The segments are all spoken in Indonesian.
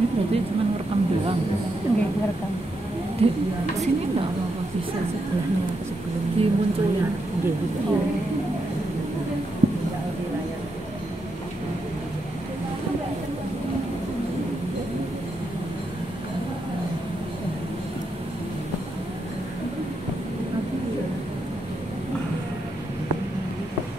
Ini berarti cuma ngerekam doang. Enggak direkam. Di sini enggak apa-apa bisa sebelahnya sebelum dimunculin. Iya.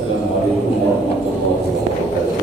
Assalamualaikum warahmatullahi wabarakatuh.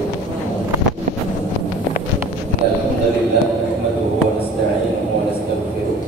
Alhamdulillah nahmaduhu wa nasta'inuhu wa nastaghfiruh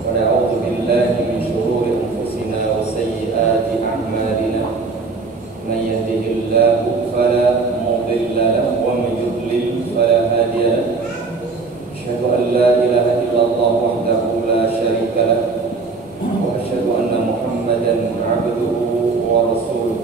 wa na'udzu billahi min shururi anfusina wa sayyiati a'malina. Man yahdihillahu fala mudilla lahu wa man yudlil fala hadiya lahu. Asyhadu an la ilaha illallah wahdahu la syarika lahu wa asyhadu anna Muhammadan 'abduhu wa rasuluh.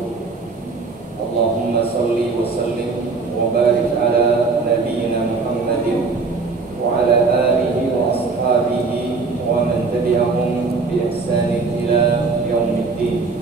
Allahumma salli wa sallim wa barik ala nabiyyina Muhammadin wa ala alihi wa ashabihi wa man tabi'ahum bi ihsanin ila yaumiddin.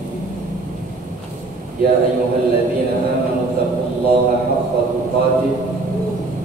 Ya ayyuhalladzina amanu taqullaha haqqa tuqatih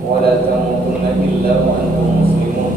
wa la tamutunna illa wa antum muslimun.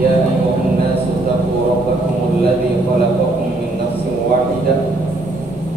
Ya ayyuhan nasu taqu rabbakumul ladzi khalaqakum min nafsin wahidah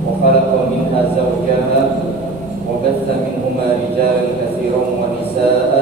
وخلق منها زوجها وبث منهما رجالا كثيرا ونساء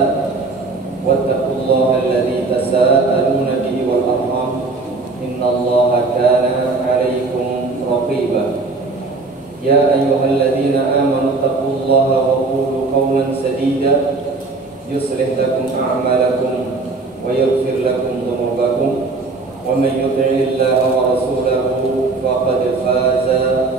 واتقوا الله الذي تساءلون به والأرحام إن الله كان عليكم رقيبا يا أيها الذين آمنوا اتقوا الله وقولوا قولا سديدا يصلح لكم أعمالكم ويغفر لكم ذنوبكم ومن يطع الله ورسوله فقد فاز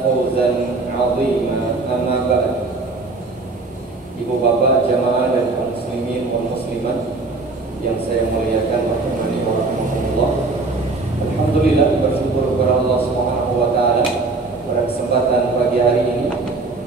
فوزا عظيما. أما بعد. Ibu bapak jamaah dan kaum muslimin dan muslimat yang saya muliakan rahimani wa rahmatullah. Alhamdulillah, bersyukur kepada Allah Subhanahu wa taala pada kesempatan pagi hari ini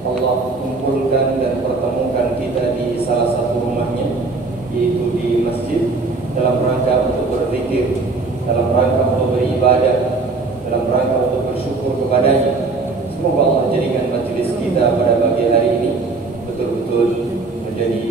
Allah kumpulkan dan pertemukan kita di salah satu rumahnya, yaitu di masjid, dalam rangka untuk berzikir, dalam rangka untuk beribadah, dalam rangka untuk bersyukur kepadanya. Semoga Allah jadikan majelis kita pada pagi hari ini betul-betul menjadi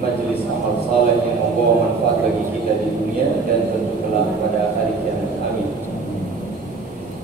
majelis amal saleh yang membawa manfaat bagi kita di dunia dan tentu kelak pada hari kiamat. Amin.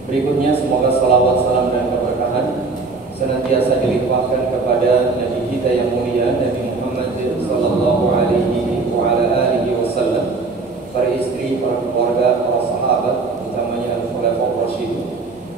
Berikutnya semoga salawat, salam dan keberkahan senantiasa dilimpahkan kepada Nabi kita yang mulia, Nabi Muhammad sallallahu alaihi wa ala alihi wasallam, para istri, para keluarga, para sahabat, utamanya al-khulafaur rasyidun,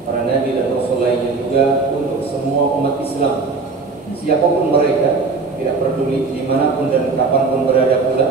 para nabi dan rasul lainnya, juga untuk semua umat Islam, siapapun mereka, tidak peduli dimanapun dan kapanpun berada pula,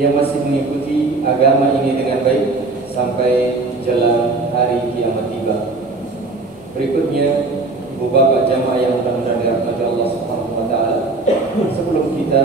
yang masih mengikuti agama ini dengan baik sampai jelang hari kiamat tiba. Berikutnya, ibu bapak jamaah yang mudah-mudahan dirahmati Allah Subhanahu wa taala, sebelum kita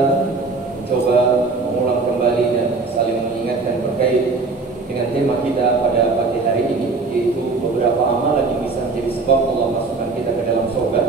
mencoba mengulang kembali dan saling mengingatkan terkait dengan tema kita pada pagi hari ini, yaitu beberapa amalan yang bisa menjadi sebab Allah masukkan kita ke dalam surga.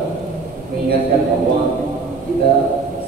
Mengingatkan bahwa kita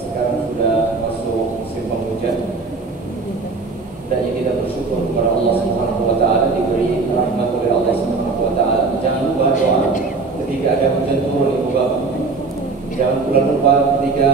sekarang sudah masuk musim penghujan, dan kita bersyukur kepada Allah Subhanahu wa taala diberi rahmat oleh Allah Subhanahu wa taala. Jangan lupa doa ketika ada hujan turun, ibu bapak. Jangan pula lupa ketika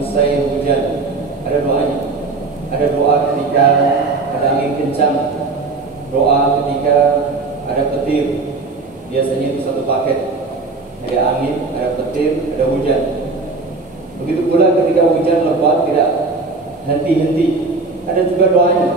usai hujan ada doanya. Ada doa ketika ada angin kencang, doa ketika ada petir. Biasanya itu satu paket, ada angin, ada petir, ada hujan. Begitu pula ketika hujan lebat tidak henti-henti, ada juga doanya.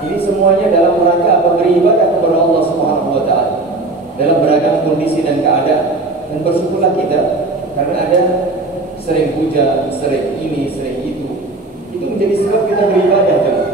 Ini semuanya dalam rangka apa? Beribadah kepada Allah Subhanahu wa taala dalam beragam kondisi dan keadaan. Dan bersyukurlah kita karena ada sering hujan, sering ini, sering itu. Itu menjadi sebab kita beribadah juga.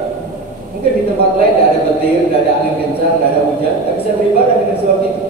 Mungkin di tempat lain tidak ada petir, tidak ada angin kencang, tidak ada hujan, tak bisa beribadah dengan sebab itu.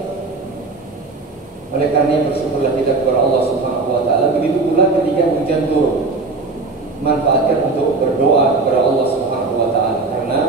Oleh karena bersyukurlah kita kepada Allah Subhanahu wa taala. Begitu pula ketika hujan turun, manfaatkan untuk berdoa kepada Allah Subhanahu wa taala, karena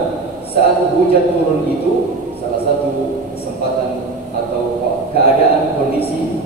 saat hujan turun itu salah satu kesempatan atau keadaan kondisi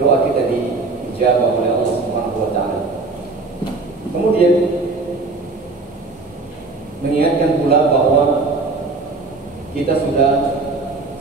doa kita dijawab oleh Allah Subhanahu wa taala. Kemudian ingatkan pula bahwa kita sudah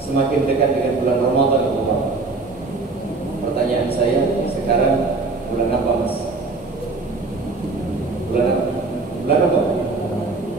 semakin dekat dengan bulan Ramadan, Bapak. Pertanyaan saya, sekarang bulan apa, Mas? Bulan apa? Bulan apa?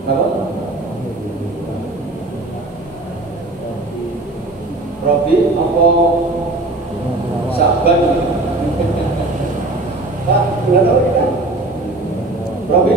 Apa? Rabi apa Sya'ban? Pak, bulan apa kita? Rabi?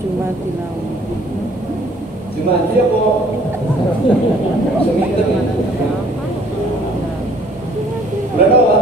Jumati lawan. Jumati apa? Seminter. Bulan apa?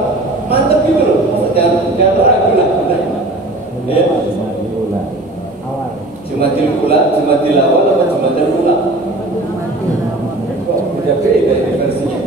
Mantap gitu loh. Jangan ragu lah. Ya. Jumatil Ula, Jumatil Awal apa Jumatil Ula? Udah beda ini versinya.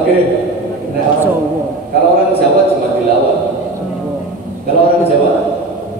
Oke. Nah, kalau orang Jawa Jumatil Awal. Kalau orang Jawa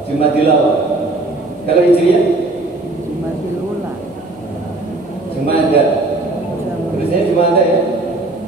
Jumatil Awal. Kalau Hijriah Jumatil Ula. Jumada. Tulisnya Jumada ya.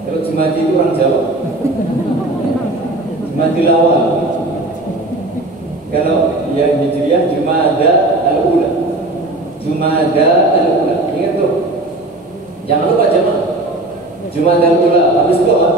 Kalau Jumadi itu orang Jawa. Jumatil Awal. Kalau yang Hijriah Jumada al-Ula. Jumada al-Ula. Ingat tuh. Jangan lupa jemaah. Jumada al-Ula. Habis itu apa?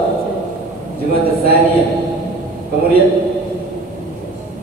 Jumada Tsaniyah.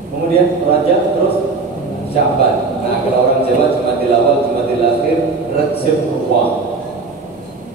Kemudian Rajab, terus Sya'ban. Nah, kalau orang Jawa Jumatil Awal, Jumatil Akhir, Rajab, Ruwah.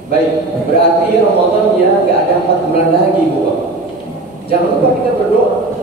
Baik, berarti Ramadan ya gak ada 4 bulan lagi, Bapak. Jangan lupa kita berdoa.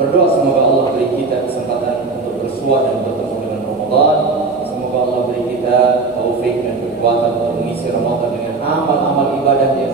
Berdoa semoga Allah beri kita kesempatan untuk bersua dan bertemu dengan Ramadan. Semoga Allah beri kita taufik dan kekuatan untuk mengisi Ramadan dengan amal-amal ibadah yang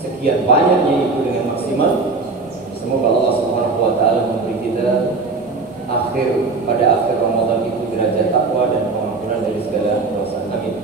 sekian banyaknya itu dengan maksimal. Semoga Allah Subhanahu wa taala memberi kita pada akhir Ramadan itu derajat takwa dan pengampunan dari segala dosa. Amin.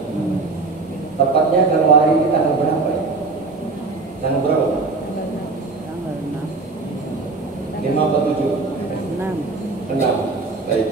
Tepatnya kalau hari ini tanggal berapa ya? Tanggal berapa? Tanggal 6. 5 atau 7? 6. 6. Baik.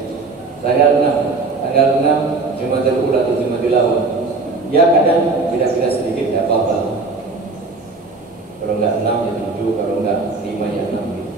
Tanggal 6 Jumatil Ula atau Jumatil Awal. Ya kadang beda-beda sedikit enggak apa-apa. Kalau enggak 6 ya 7, kalau enggak 5 ya 6 gitu.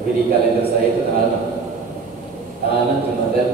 Tapi di kalender saya itu tanggal 6. Tanggal 6 Jumatil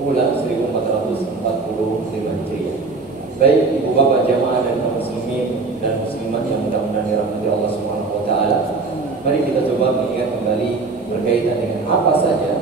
Ula 1445 Hijriah. Baik ibu bapak jamaah dan muslimin dan muslimat yang mudah-mudahan dirahmati Allah Subhanahu wa taala. Mari kita coba mengingat kembali berkaitan dengan apa saja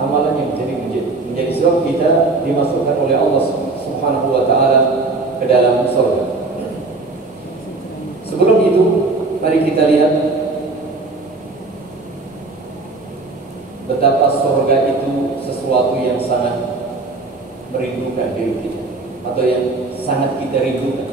amalan yang menjadi sebab kita dimasukkan oleh Allah Subhanahu wa taala ke dalam surga. Sebelum itu, mari kita lihat betapa surga itu sesuatu yang sangat merindukan diri kita, atau yang sangat kita rindukan.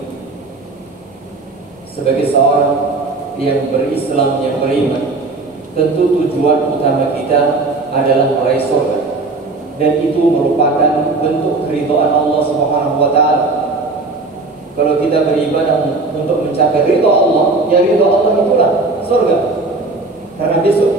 Sebagai seorang yang berislam, yang beriman, tentu tujuan utama kita adalah meraih surga, dan itu merupakan bentuk keridhaan Allah Subhanahu wa taala. Kalau kita beribadah untuk mencapai ridha Allah, ya ridha Allah itulah surga. Karena besok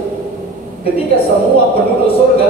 ketika semua penduduk surga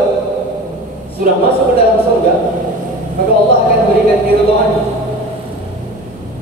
sudah masuk ke dalam surga, maka Allah akan berikan keridhaan.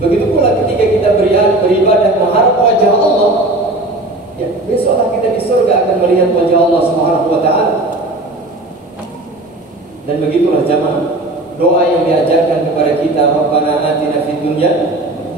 Begitu pula ketika kita beribadah mengharap wajah Allah, ya besoklah kita di surga akan melihat wajah Allah Subhanahu wa taala. Dan begitulah jamaah, doa yang diajarkan kepada kita, Rabbana atina fid dunya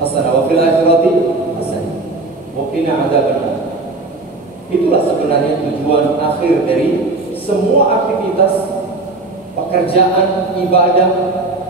hasanah wa fil akhirati hasanah wa qina adzabannar. Itulah sebenarnya tujuan akhir dari semua aktivitas, pekerjaan, ibadah,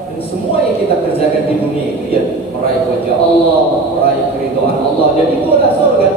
dan semua yang kita kerjakan di dunia itu, ya meraih wajah Allah, meraih keridhaan Allah, dan itu adalah surga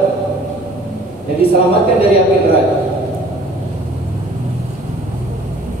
yang diselamatkan dari api neraka.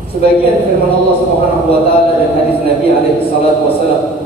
Sebagian firman Allah Subhanahu wa taala dan hadis Nabi alaihi salatu wasallam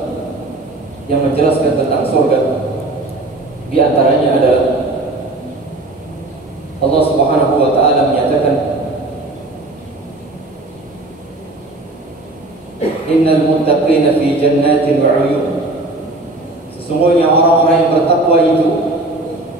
yang menjelaskan tentang surga, di antaranya adalah Allah Subhanahu wa taala menyatakan, innal muttaqina fi jannatin wa 'uyun. Sesungguhnya orang-orang yang bertakwa itu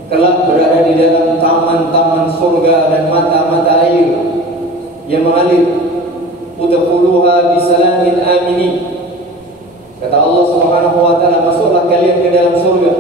kelak berada di dalam taman-taman surga dan mata-mata air yang mengalir. Udkhuluha bisalamin aminin. Kata Allah Subhanahu wa taala, masuklah kalian ke dalam surga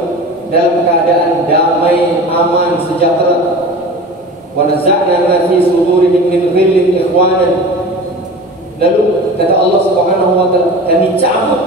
dalam keadaan damai, aman, sejahtera. Wa naza'na ma fi sudurihim min ghillin ikhwanan. Lalu kata Allah Subhanahu wa taala, kami cabut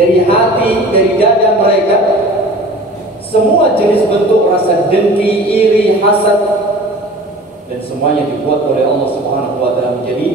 dari hati, dari dada mereka semua jenis bentuk rasa dengki, iri, hasad, dan semuanya dibuat oleh Allah Subhanahu wa taala menjadi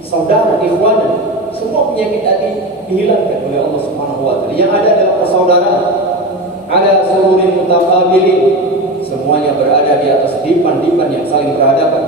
saudara, ikhwan. Semua penyakit hati dihilangkan oleh Allah Subhanahu wa taala. Yang ada adalah persaudaraan. Ada sururin mutaqabilin. Semuanya berada di atas dipan-dipan yang saling berhadapan.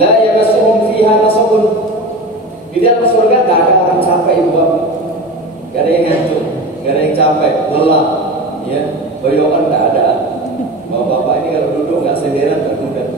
La yamassuhum fiha nasabun. Di dalam surga tidak ada orang capek, Ibu Bapak. Tidak ada yang ngantuk, tidak ada yang capek, lelah, ya, boyokan tidak ada. Bapak-bapak ini kalau duduk nggak senderan nggak mudah.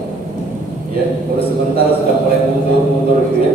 Ya, baru sebentar sudah mulai mundur gitu ya.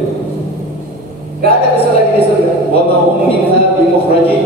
Nggak ada besar lagi di surga. Wa ma hum minha bimukhrajin.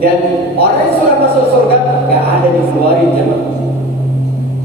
Dan orang yang sudah masuk surga nggak ada dikeluarin jemaah.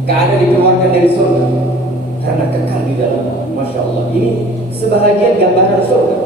Nggak ada dikeluarkan dari surga karena kekal di dalam. Masya Allah. Ini sebahagian gambaran surga.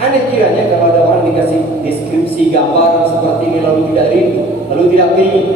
Aneh kiranya kalau ada orang dikasih deskripsi gambaran seperti ini lalu tidak rindu, lalu tidak ingin.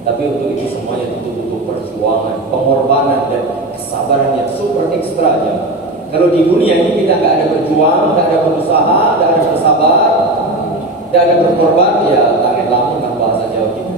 Tapi untuk itu semuanya tentu butuh perjuangan, pengorbanan dan kesabaran yang super ekstra aja. Kalau di dunia ini kita nggak ada berjuang, nggak ada berusaha, nggak ada bersabar, nggak ada berkorban, ya tangan lamun kan bahasa Jawa kita.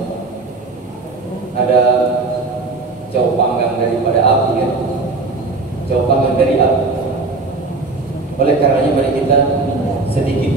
Ada jauh panggang daripada api kan. Jauh panggang dari api. Oleh karenanya mari kita sedikit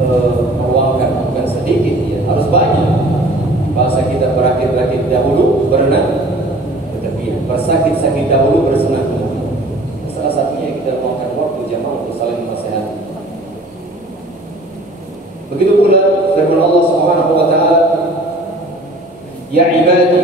meluangkan, bukan sedikit ya, harus banyak. Bahasa kita berakit-rakit dahulu, berenang berlebihan. Bersakit-sakit dahulu, bersenang kemudian. Salah satunya kita luangkan waktu jamaah untuk saling menasihati. Begitu pula firman Allah Subhanahu wa taala, ya ibadi,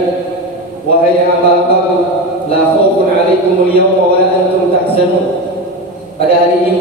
wahai hamba-hambaku, la khaufun 'alaikumul yawma wa la antum tahzanun. Pada hari ini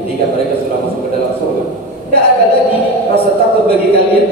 ketika mereka sudah masuk ke dalam surga, tidak ada lagi rasa takut bagi kalian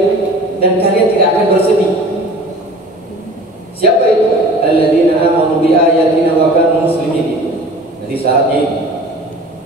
dan kalian tidak akan bersedih. Siapa itu? Alladzina amanu bi ayatina wa kanu muslimin. Jadi syaratnya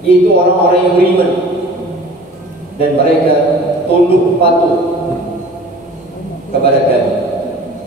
itu orang-orang yang beriman dan mereka tunduk patuh kepada kami.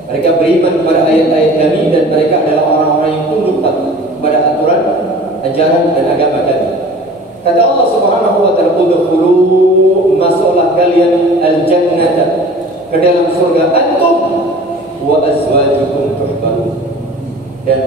Mereka beriman kepada ayat-ayat kami dan mereka adalah orang-orang yang tunduk patuh kepada aturan, ajaran dan agama kami. Kata Allah Subhanahu wa taala, "Udkhulu, masuklah kalian al-jannata, ke dalam surga antum wa azwajukum tuhbarun." Dan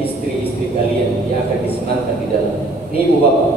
istri-istri kalian yang akan disenangkan di dalam. Ini Ibu Bapak,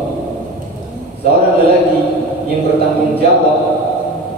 seorang lelaki yang bertanggung jawab,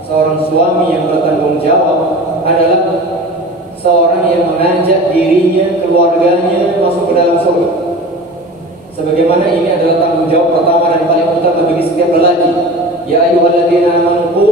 seorang suami yang bertanggung jawab adalah seorang yang mengajak dirinya, keluarganya masuk ke dalam surga. Sebagaimana ini adalah tanggung jawab pertama dan paling utama bagi setiap lelaki. Ya ayyuhalladzina amanu qu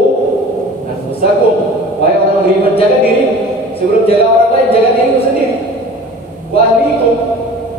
anfusakum, wahai orang beriman, jaga diri. Sebelum jaga orang lain, jaga dirimu sendiri. Wa ahlikum,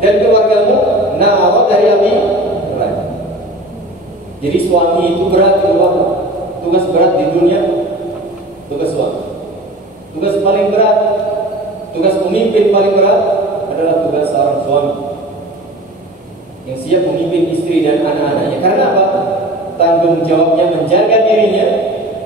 dan keluargamu, naro dari api neraka. Jadi suami itu berat, tugas berat di dunia, tugas suami. Tugas paling berat, tugas pemimpin paling berat adalah tugas seorang suami yang siap memimpin istri dan anak-anaknya. Karena apa? Tanggung jawabnya menjaga dirinya,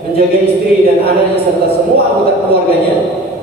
menjaga istri dan anaknya serta semua anggota keluarganya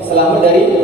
selamat dari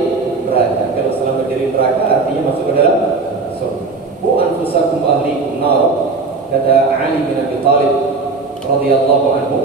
neraka. Kalau selamat dari neraka artinya masuk ke dalam surga. Bu anfusakum ahlikum nar. Kata Ali bin Abi Thalib radhiyallahu anhu,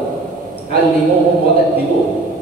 "Allimuhum wa adibuhum."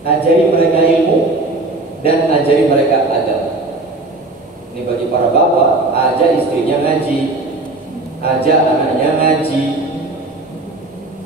Ajari mereka ilmu dan ajari mereka adab. Ini bagi para bapak, ajak istrinya ngaji, ajak anaknya ngaji,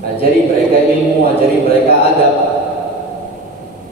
ajari mereka ilmu, ajari mereka adab.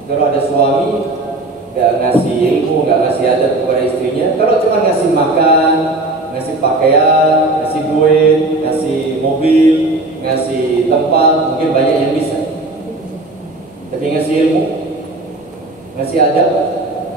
Kalau ada suami gak ngasih ilmu, gak ngasih adab kepada istrinya, kalau cuma ngasih makan, ngasih pakaian, ngasih duit, ngasih mobil, ngasih tempat, mungkin banyak yang bisa. Tapi ngasih ilmu, ngasih adab,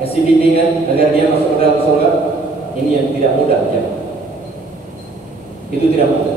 ngasih bimbingan agar dia masuk ke dalam surga, ini yang tidak mudah ya. Itu tidak mudah.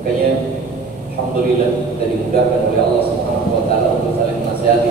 Makanya alhamdulillah kita dimudahkan oleh Allah Subhanahu wa taala untuk saling menasihati,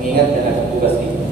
mengingatkan akan tugas kita.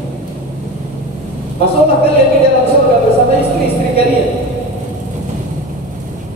Masuklah kalian di dalam surga bersama istri-istri kalian.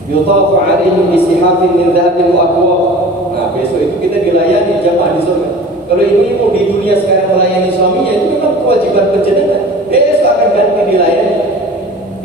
Yutafu alaihim bisihafin min dhahabin wa akwab. Nah, besok itu kita dilayani jamaah di surga. Kalau ibu-ibu di dunia sekarang melayani suaminya, itu memang kewajiban penjenengan. Besok akan ganti dilayani.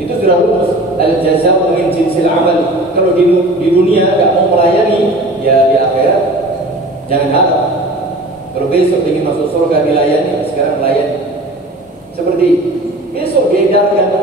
Itu sudah rumus. Al-jazaa min jinsil amal. Kalau di dunia nggak mau melayani, ya di akhirat jangan harap. Kalau besok ingin masuk surga dilayani, sekarang melayani. Seperti besok diedarkan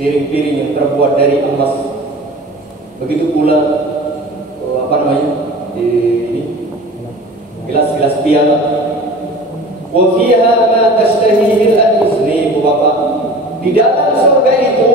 piring-piring yang terbuat dari emas. Begitu pula ini gelas-gelas piala. Wa fiha ma tashtahihi al-anfus. Nih Bapak, di dalam surga itu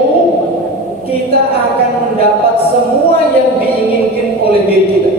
kita akan mendapat semua yang diinginkan oleh diri kita.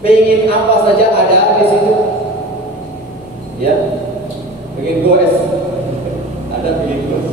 Pengen apa saja ada di situ. Ya, pengen goes, ada pengen goes.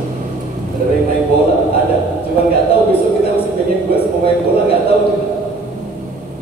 Ada pengen main bola, ada. Cuma nggak tahu besok kita mesti pengen goes mau main bola, nggak tahu.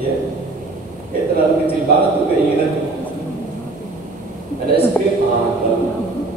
Ya, kayak terlalu kecil banget tuh keinginan. Ada es krim,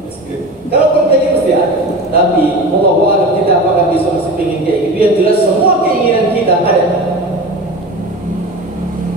es krim. Kalau pentingnya mesti ada. Tapi Allahu a'lam kita apakah bisa mesti pengen kayak gitu? Yang jelas semua keinginan kita ada.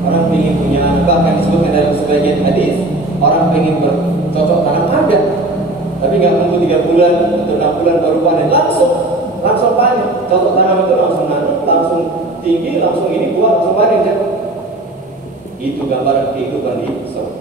Orang ingin punya anak, bahkan disebutkan dalam sebagian hadis, orang ingin bercocok tanam ada, tapi nggak nunggu 3 bulan atau 6 bulan baru panen, langsung panen. Cocok tanam itu langsung nanam, langsung tinggi, langsung ini buah, langsung panen kan? Itu gambaran kehidupan di surga.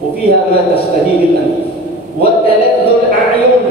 Ufiha ma tashtahihil anfus wa taladdul a'yun.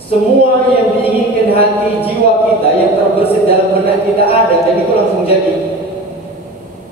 Semua yang diinginkan hati jiwa kita yang terbersit dalam benak kita ada, dan itu langsung jadi.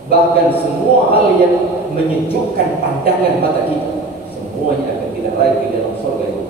Bahkan semua hal yang menyejukkan pandangan mata kita, semuanya akan kita raih di dalam surga itu.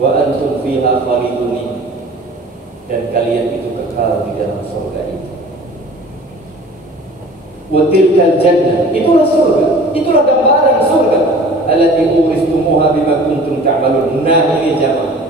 Wa antum fiha khalidun, dan kalian itu kekal di dalam surga itu. Wa tilkal jannah, itulah surga, itulah gambaran surga. Allati uristumuha bima kuntum ta'malun. Nah ini jamaah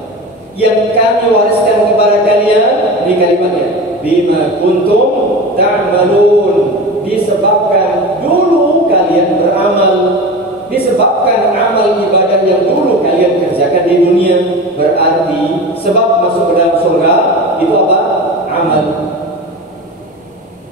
yang kami wariskan kepada kalian, di kalimatnya bima kuntum ta'malun, disebabkan dulu kalian beramal, disebabkan amal ibadah yang dulu kalian kerjakan di dunia. Berarti sebab masuk ke dalam surga itu apa? Amal.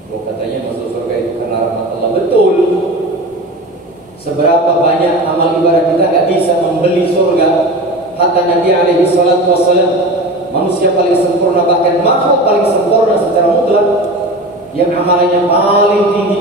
Kalau katanya masuk surga itu karena rahmat Allah, betul. Seberapa banyak amal ibadah kita gak bisa membeli surga. Hatta Nabi alaihi salatu wassalam, manusia paling sempurna, bahkan makhluk paling sempurna secara mutlak, yang amalannya paling tinggi,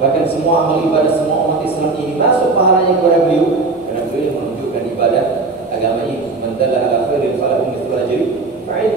bahkan semua amal ibadah semua umat Islam ini masuk pahalanya kepada beliau, karena beliau menunjukkan ibadah agama ini. Man dalla ala khairin falahu mithlu ajri fa'il.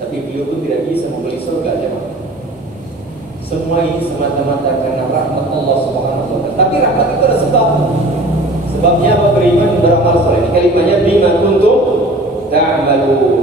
Tapi beliau pun tidak bisa membeli surga, jemaah. Semua ini semata-mata karena rahmat Allah Subhanahu wa taala. Tapi rahmat itu ada sebab. Sebabnya apa? Beriman, beramal saleh. Kalimatnya bima kuntum ta'malun.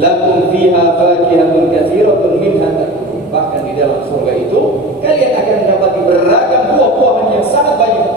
Lakum fiha fakihatun katsiratun minha ta'kulun. Bahkan di dalam surga itu kalian akan mendapati beragam buah-buahan yang sangat banyak.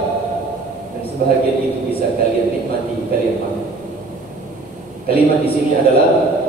Dan sebahagian itu bisa kalian nikmati, kalian makan. Kalimat di sini adalah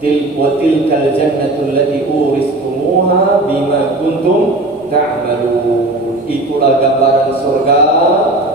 wa tilkal jannatul lati uristumuha bima kuntum ta'malun. Itulah gambaran surga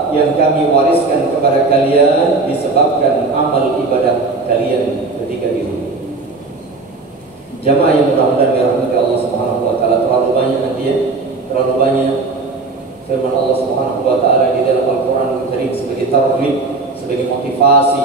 yang kami wariskan kepada kalian disebabkan amal ibadah kalian ketika di dunia. Jamaah yang mudah-mudahan dirahmati Allah Subhanahu wa taala, terlalu banyak nanti terlalu banyak firman Allah Subhanahu wa taala di dalam Al-Qur'an Al-Karim sebagai targhib, sebagai motivasi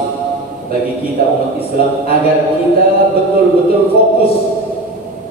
bagi kita umat Islam agar kita betul-betul fokus,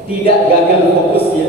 tidak gagal fokusnya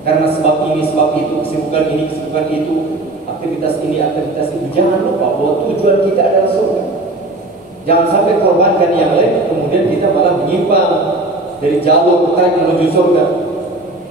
karena sebab ini, sebab itu, kesibukan ini, kesibukan itu, aktivitas ini, aktivitas itu. Jangan lupa bahwa tujuan kita adalah surga. Jangan sampai korbankan yang lain, kemudian kita malah menyimpang dari jalur kita menuju surga.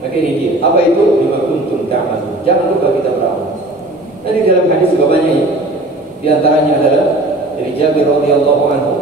Maka ini dia. Apa itu? Bima kuntum ta'malun. Jangan lupa kita beramal. Dan di dalam hadis juga banyak ya. Di antaranya adalah dari Jabir radhiyallahu anhu,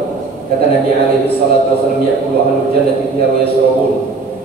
kata Nabi alaihi salatu wasallam, ya'kulu ahlul jannati fiha wa yashrabun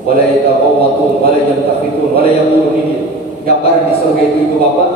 wa la yataghawwatun wa la yamtakhitun wa la yaqulun. Ini gambaran di surga itu Bapak.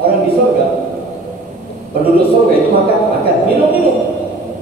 Orang di surga, penduduk surga itu makan, minum.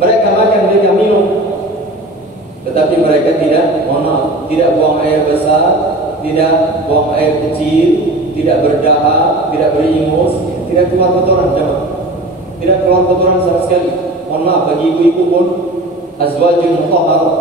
Mereka makan, mereka minum. Tetapi mereka tidak, tidak buang air besar, tidak buang air kecil, tidak berdahak, tidak beringus, tidak keluar kotoran, jemaah. Tidak keluar kotoran sama sekali. Mohon maaf bagi ibu-ibu pun, azwajun mutahharah.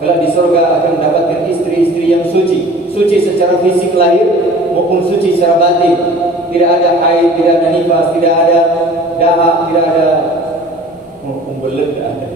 Kalau di surga akan mendapatkan istri-istri yang suci, suci secara fisik lahir maupun suci secara batin. tidak ada haid, tidak ada nifas, tidak ada dahak, tidak ada umbelet, tidak ada.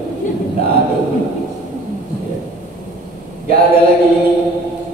Tidak ada lagi ini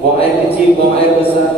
buang air kecil, buang air besar.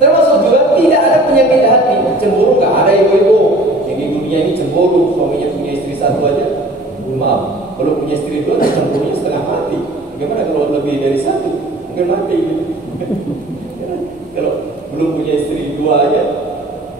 Termasuk juga tidak ada penyakit hati, cemburu nggak ada ibu-ibu. Yang di dunia ini cemburu, suaminya punya istri satu aja, maaf, kalau punya istri dua, cemburunya setengah mati. Bagaimana kalau lebih dari satu? Mungkin mati gitu. Kalau belum punya istri dua aja,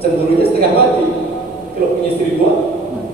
cemburunya setengah mati. Kalau punya istri dua,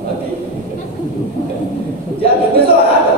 mati. Jadi besok ada.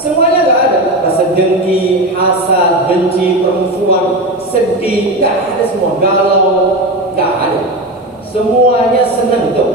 Semuanya nggak ada. Rasa dengki, hasad, benci, permusuhan, sedih, nggak ada semua. Galau, nggak ada. Semuanya senang tuh.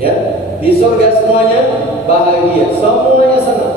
Ya, di surga semuanya bahagia, semuanya senang.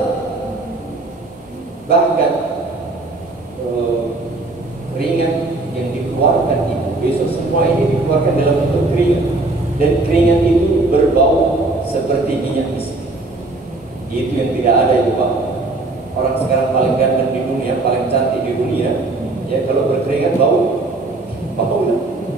Bahkan keringat yang dikeluarkan itu besok semua ini dikeluarkan dalam bentuk keringat, dan keringat itu berbau seperti minyak misk. Itu yang tidak ada itu Pak. Orang sekarang paling ganteng di dunia, paling cantik di dunia, ya kalau berkeringat bau, lah.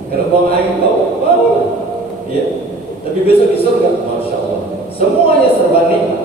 Kalau buang air bau, lah. Ya. Tapi besok di surga, masya Allah, semuanya serba nikmat,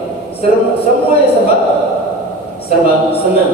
semuanya serba senang.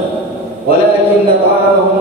Walakinna ta'amahum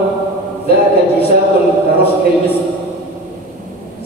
zaka jisabun karashkil misk.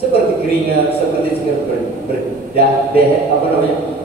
Seperti keringat, seperti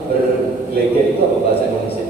bergelegek itu apa bahasa Indonesia?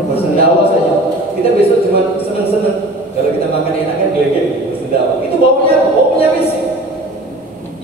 Bersendawa saja. Kita besok cuma senang-senang. Kalau kita makan enak kan gelegek, bersendawa. Itu baunya misk.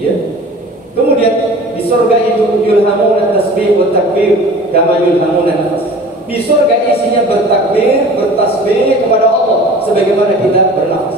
Ya. Kemudian di surga itu yulhamuna tasbih wa takbir kama yulhamuna nafas. Di surga isinya bertakbir, bertasbih kepada Allah sebagaimana kita bernafas.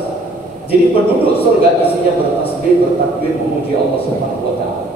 Jadi penduduk surga isinya bertasbih, bertakbir, memuji Allah Subhanahu wa taala.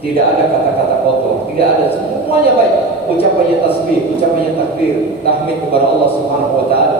Tidak ada kata-kata kotor, tidak ada, semuanya baik. Ucapannya tasbih, ucapannya takbir, tahmid kepada Allah Subhanahu wa taala.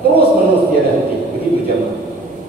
Terus menerus tiada henti. Begitu jemaah.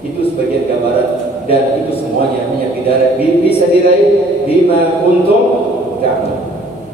Itu sebagian gambaran, dan itu semuanya hanya bisa diraih bima kuntum ta'malun.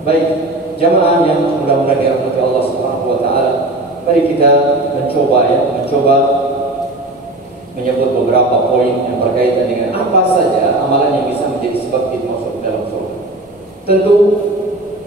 Baik, jamaah yang mudah-mudahan dirahmati Allah Subhanahu wa taala. Mari kita mencoba menyebut beberapa poin yang berkaitan dengan apa saja amalan yang bisa menjadi sebab kita masuk dalam surga. Tentu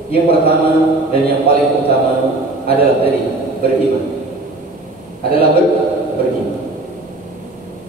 yang pertama dan yang paling utama adalah tadi beriman. Adalah beriman.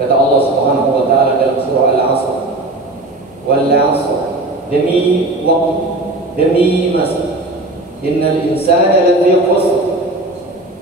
Kata Allah Subhanahu wa taala dalam surah Al-'Asr, wal 'asr, demi waktu, demi masa, innal insana lafi khusr.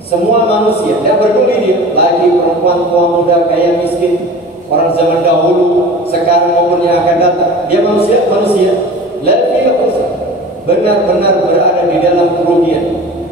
Semua manusia, tidak peduli dia, laki, perempuan, tua, muda, kaya, miskin, orang zaman dahulu, sekarang maupun yang akan datang, dia manusia, lafi khusr, benar-benar berada di dalam kerugian,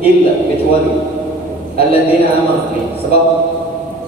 illa, kecuali alladzina amanu, sebab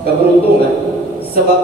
keberuntungan, sebab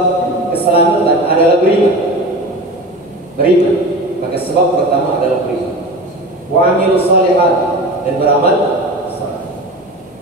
keselamatan adalah beriman. Maka sebab pertama adalah beriman. Wa amilus shalihat, dan beramal saleh.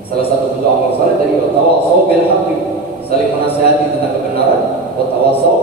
Salah satu bentuk amal saleh tadi tawassaw bil haqqi, saling menasihati tentang kebenaran, wa tawassaw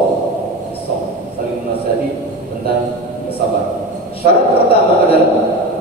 bis sabr, saling menasihati tentang kesabaran. Syarat pertama adalah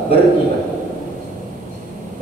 beriman,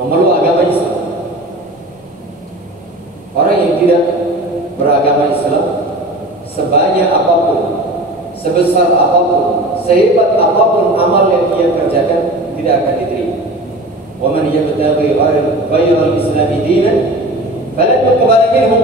memeluk agama Islam. Orang yang tidak beragama Islam, sebanyak apapun, sebesar apapun, sehebat apapun amal yang dia kerjakan, tidak akan diterima. Wa man yabtaghi ghayra al-islam dinan falan yuqbal minhu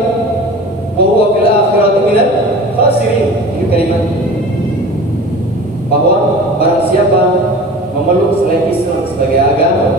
wa huwa fil akhirati minal khasirin. Ini kalimat bahwa barang siapa memeluk selain Islam sebagai agama,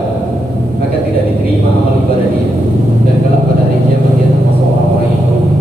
maka tidak diterima amal ibadah dia, dan kelak pada hari kiamat dia termasuk orang-orang yang merugi.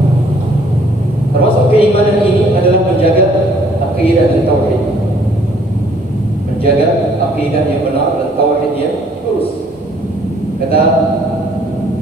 Termasuk keimanan ini adalah menjaga akidah dan tauhid, menjaga akidah yang benar dan tauhid yang lurus. Kata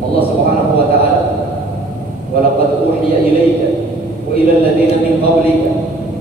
Allah Subhanahu wa taala, wa laqad uhiya ilayka wa ila alladziina min qablika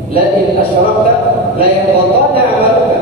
la in asyrakta la yahbatanna 'amaluka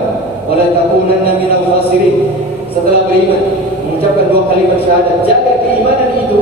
wa la takunanna minal khasirin. Setelah beriman, mengucapkan dua kalimat syahadat, jaga keimanan itu,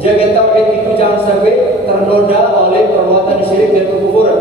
jaga tauhid itu, jangan sampai ternoda oleh perbuatan syirik dan kekufuran.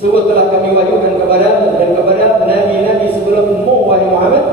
Sungguh telah kami wahyukan kepadamu dan kepada nabi-nabi sebelummu, wahai Muhammad,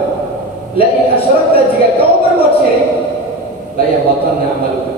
la in asyrakta, jika kau berbuat syirik, la yahbatanna 'amaluka,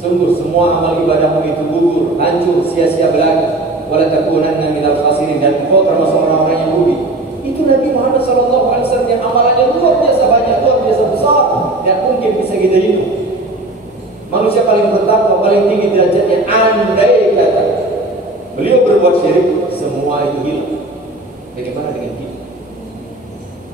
sungguh semua amal ibadahmu itu gugur, hancur, sia-sia belaka, wa la takunanna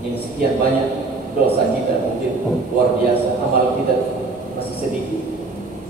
Ini sekian banyak dosa kita, mungkin luar biasa, amal kita masih sedikit.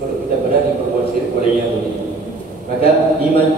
Kalau kita berani berbuat syirik, olehnya begini. Maka iman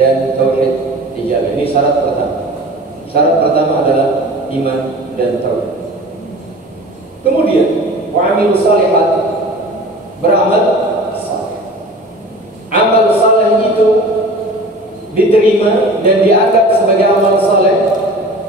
dan tauhid dijaga. Ini syarat pertama. Syarat pertama adalah iman dan tauhid. Kemudian wa'amilu salihat, beramal saleh. Amal saleh itu diterima dan dianggap sebagai amal saleh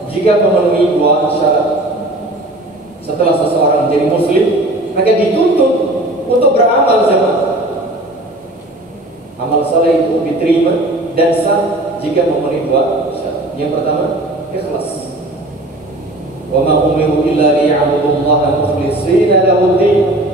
jika memenuhi dua syarat. Setelah seseorang menjadi muslim, maka dituntut untuk beramal sama. Amal saleh itu diterima dan sah jika memenuhi dua syarat. Yang pertama, ikhlas. Wa ma umiru illa liya'budullaha mukhlishina lahu-d-din.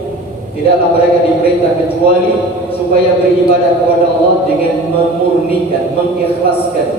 Tidaklah mereka diperintah kecuali supaya beribadah kepada Allah dengan memurnikan, mengikhlaskan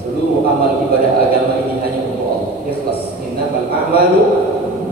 seluruh amal ibadah agama ini hanya untuk Allah. Ikhlas. Innamal a'malu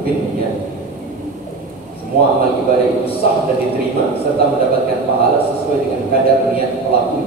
binniyat. Semua amal ibadah itu sah dan diterima serta mendapatkan pahala sesuai dengan kadar niat pelaku.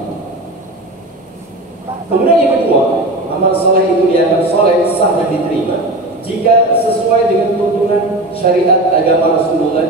Kemudian yang kedua, amal soleh itu dianggap soleh, sah dan diterima jika sesuai dengan tuntunan syariat agama Rasulullah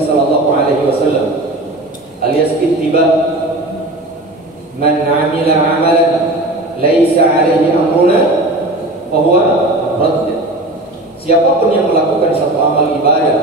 sallallahu alaihi wasallam, alias ittiba. Man 'amila 'amalan laisa 'alaihi amruna fa huwa radd. Siapapun yang melakukan suatu amal ibadah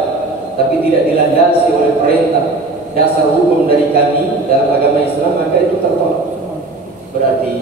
tapi tidak dilandasi oleh perintah dasar hukum dari kami dalam agama Islam, maka itu tertolak. Berarti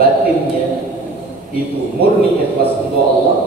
batinnya itu murni ikhlas untuk Allah,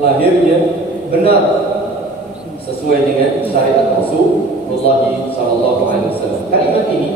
lahirnya benar sesuai dengan syariat Rasulullah sallallahu alaihi wasallam. Kalimat ini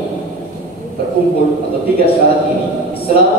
terkumpul, atau tiga syarat ini, Islam,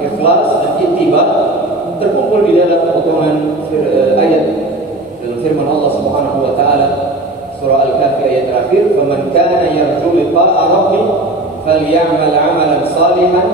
ikhlas dan ittiba, terkumpul di dalam potongan ayat dalam firman Allah Subhanahu wa taala surah Al-Kahfi ayat terakhir, "Faman kana yarju liqa'a rabbih falyamal 'amalan salihan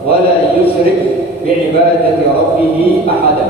wa la yusyrik bi'ibadati rabbih ahada."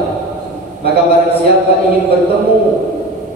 Maka barang siapa ingin bertemu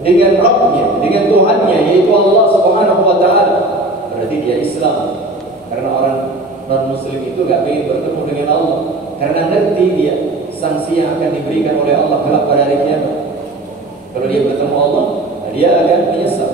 dengan Rabbnya, dengan Tuhannya, yaitu Allah Subhanahu wa taala, berarti dia Islam. Karena orang non-muslim itu gak ingin bertemu dengan Allah, karena ngerti dia sanksi yang akan diberikan oleh Allah kelak pada hari kiamat. Kalau dia bertemu Allah, dia akan menyesal.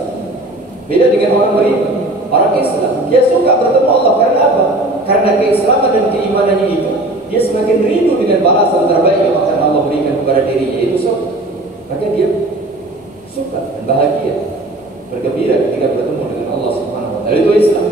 Beda dengan orang beriman, orang Islam, dia suka bertemu Allah. Karena apa? Karena keislaman dan keimanannya itu, dia semakin rindu dengan balasan terbaik yang akan Allah berikan kepada dirinya, yaitu surga. Maka dia suka dan bahagia, bergembira ketika bertemu dengan Allah Subhanahu wa taala. Itu Islam,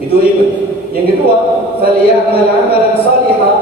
itu iman. Yang kedua, falyamal 'amalan salihah.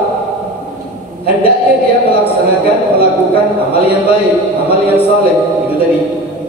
Hendaknya dia melakukan amal yang baik, amal yang saleh. Itu tadi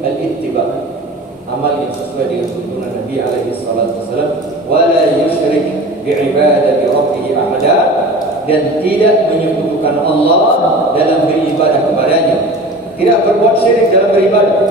al-ittiba, amal yang sesuai dengan tuntunan Nabi alaihi salatu wasallam. Wala yusyrik bi'ibadati rabbih ahada, dan tidak menyekutukan Allah dalam beribadah kepadanya. Tidak berbuat syirik dalam beribadah.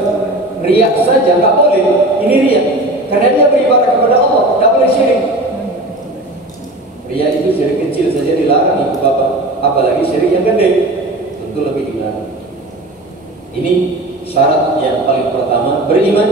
Riya saja enggak boleh. Ini riya. Karena dia beribadah kepada Allah, enggak boleh syirik. Riya itu syirik kecil saja dilarang Ibu Bapak, apalagi syirik yang gede, tentu lebih dilarang. Ini syarat yang paling pertama, beriman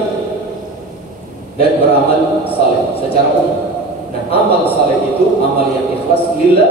dan beramal saleh secara umum. Nah, amal saleh itu amal yang ikhlas lillah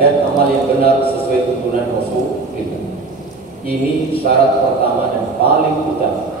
dan amal yang benar sesuai tuntunan Rasulullah. Ini syarat pertama dan paling utama.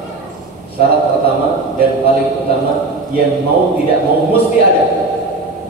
Syarat pertama dan paling utama yang mau tidak mau mesti ada.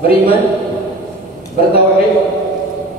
Beriman, bertauhid,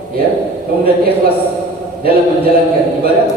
ya, kemudian ikhlas dalam menjalankan ibadah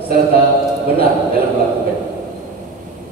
serta benar dalam melakukan.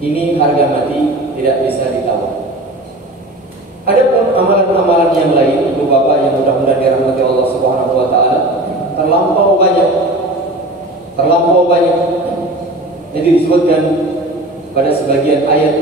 Ini harga mati, tidak bisa ditawar. Adapun amalan-amalan yang lain, Ibu Bapak yang mudah-mudahan dirahmati Allah Subhanahu wa taala, terlampau banyak. Jadi disebutkan pada sebagian ayat,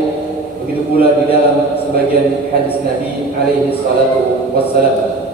begitu pula di dalam sebagian hadis Nabi alaihi salatu wassalam.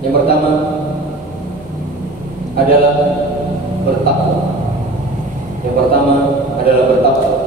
Yang pertama adalah bertakwa.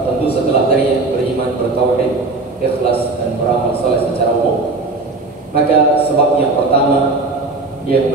Tentu setelah tadi beriman, bertauhid, ikhlas dan beramal saleh secara umum, maka sebab yang pertama yang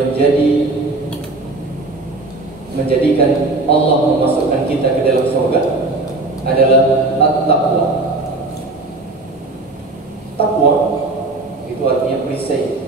menjadikan Allah memasukkan kita ke dalam surga adalah at-taqwa. Takwa itu artinya perisai,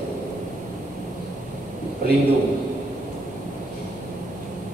pelindung.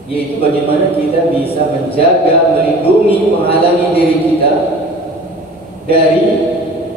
Yaitu bagaimana kita bisa menjaga, melindungi, menghalangi diri kita dari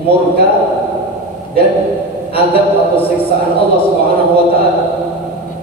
murka dan azab atau siksaan Allah Subhanahu wa taala,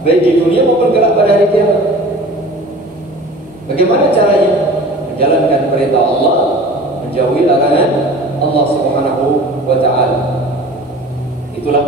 baik di dunia maupun kelak pada hari kiamat. Bagaimana caranya? Menjalankan perintah Allah, menjauhi larangan Allah Subhanahu wa taala. Itulah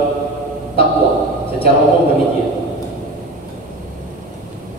takwa secara umum demikian.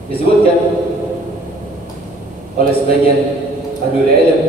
Disebutkan oleh sebagian ahlul ilm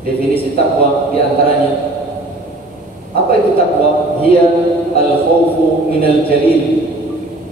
definisi takwa di antaranya, apa itu takwa? Hiya al-khawfu minal jalil.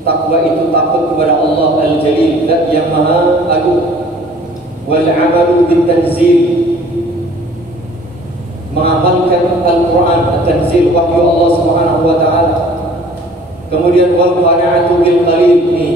Takwa itu takut kepada Allah al-jalil, Zat yang maha agung. Wal amalu bil tanzil, mengamalkan Al-Quran, at-tanzil, wahyu Allah Subhanahu wa taala. Kemudian wal qana'atu bil qalil, ini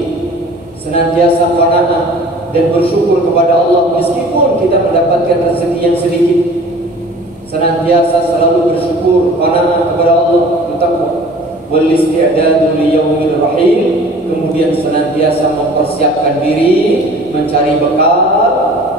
senantiasa qanaah dan bersyukur kepada Allah meskipun kita mendapatkan rezeki yang sedikit. Senantiasa selalu bersyukur, qanaah kepada Allah, itu takwa. Wal isti'dadu li yaumil rahim, kemudian senantiasa mempersiapkan diri, mencari bekal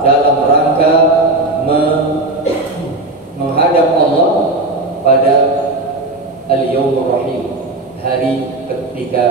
dalam rangka menghadap Allah pada al-yaumur rahim, hari ketika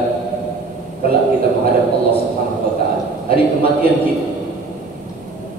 kelak kita menghadap Allah Subhanahu wa taala, hari kematian kita.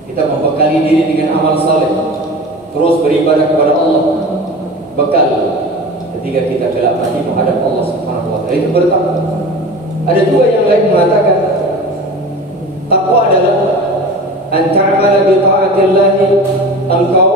Kita membekali diri dengan amal saleh, terus beribadah kepada Allah, bekal ketika kita kelak mati menghadap Allah Subhanahu wa taala. Itu bertakwa. Ada juga yang lain mengatakan takwa adalah an ta'mala bi ta'atillah, engkau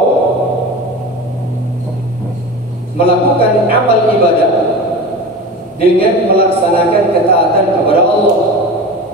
melakukan amal ibadah dengan melaksanakan ketaatan kepada Allah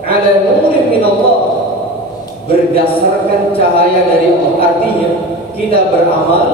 ala nurin min Allah, berdasarkan cahaya dari Allah. Artinya kita beramal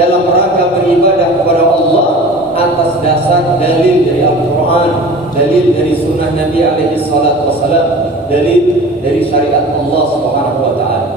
dalam rangka beribadah kepada Allah atas dasar dalil dari Al-Quran, dalil dari sunnah Nabi alaihi salatu wassalam, dalil dari syariat Allah Subhanahu wa taala.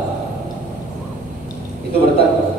Itu bertakwa.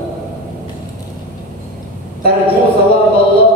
Tarju thawab Allah,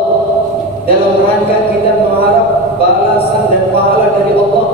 dalam rangka kita mengharap balasan dan pahala dari Allah.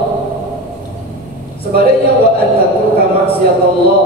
Sebaliknya wa antatruka maksiat Allah,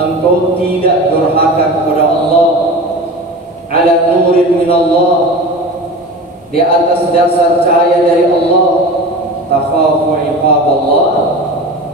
engkau tidak durhaka kepada Allah ala nurin min Allah, di atas dasar cahaya dari Allah. Takhafu iqab Allah,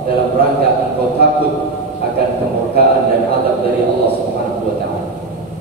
dalam rangka engkau takut akan kemurkaan dan azab dari Allah Subhanahu wa taala.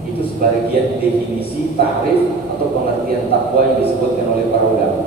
Itu sebagian definisi, takrif atau pengertian takwa yang disebutkan oleh para ulama.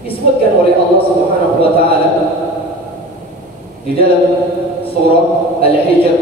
Disebutkan oleh Allah Subhanahu wa taala di dalam surah Al-Hijr,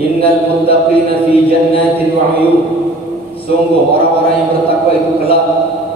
innal muttaqina fi jannatin wa 'uyun, sungguh orang-orang yang bertakwa itu kelak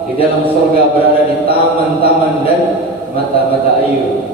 di dalam surga berada di taman-taman dan mata-mata air.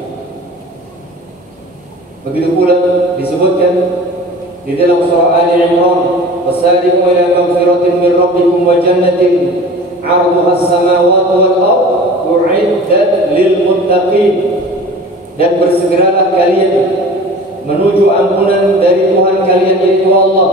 Begitu pula disebutkan di dalam surah Ali Imran, wasari'u ila maghfiratin min rabbikum wa jannatin 'arduha as-samawati wal ardh u'iddat lil muttaqin, dan bersegeralah kalian menuju ampunan dari Tuhan kalian yaitu Allah,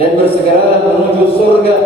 dan bersegeralah menuju surga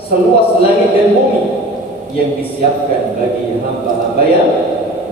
seluas langit dan bumi yang disiapkan bagi hamba-hamba yang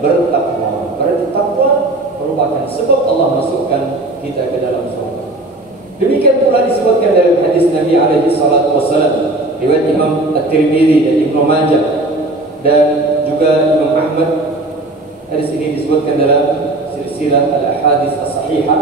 bertakwa. Berarti takwa merupakan sebab Allah masukkan kita ke dalam surga. Demikian pula disebutkan dalam hadis Nabi alaihi salatu wassalam, riwayat Imam At-Tirmidzi dan Ibnu Majah dan juga Imam Ahmad. Hadis ini disebutkan dalam silsilah al-ahadits as-sahihah.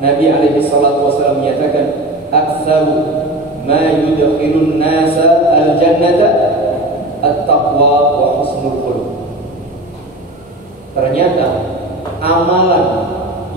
Nabi alaihi salatu wassalam menyatakan, aktsaru ma yudkhilun nasa al-jannata at-taqwa wa husnul khuluq. Ternyata amalan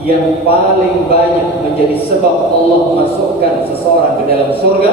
yang paling banyak menjadi sebab Allah masukkan seseorang ke dalam surga,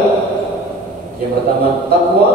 yang pertama takwa,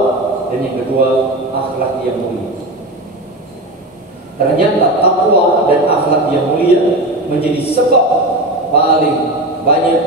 dan yang kedua akhlak yang mulia. Ternyata takwa dan akhlak yang mulia menjadi sebab paling banyak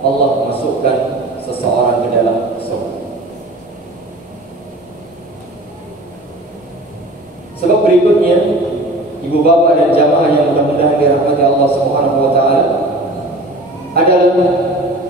Allah masukkan seseorang ke dalam surga. Sebab berikutnya, ibu bapak dan jamaah yang mudah-mudahan dirahmati Allah Subhanahu wa taala, adalah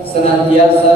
senantiasa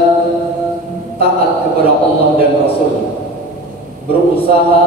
taat berusaha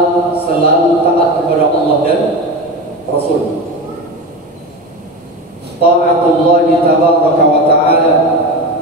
selalu taat kepada Allah dan Rasul. Ta'atullah tabaraka wa ta'ala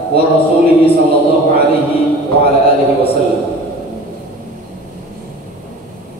wa rasulih sallallahu alaihi wa ala alihi wasallam.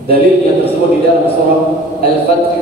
Dalilnya tersebut di dalam surah Al-Fath.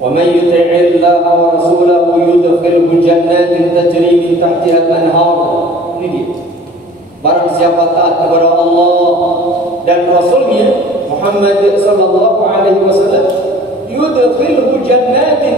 Wa may yuti'i Allah wa rasulahu yudkhilhu jannatin tajri min tahtiha al-anhar. Ini dia. Barang siapa taat kepada Allah dan Rasulnya Muhammad sallallahu alaihi wasallam, yudkhilhu jannatin,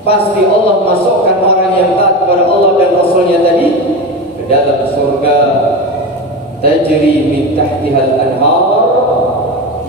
pasti Allah masukkan orang yang taat kepada Allah dan Rasulnya tadi ke dalam surga, tajri min tahtiha al-anhar,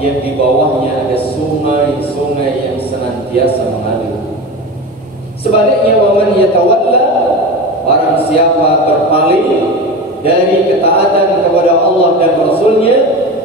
yang di bawahnya ada sungai-sungai yang senantiasa mengalir. Sebaliknya, wa man yatawalla, barang siapa berpaling dari ketaatan kepada Allah dan Rasulnya,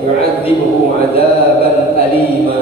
yu'adzibuhu 'adzaban alima,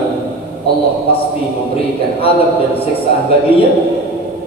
Allah pasti memberikan azab dan siksaan baginya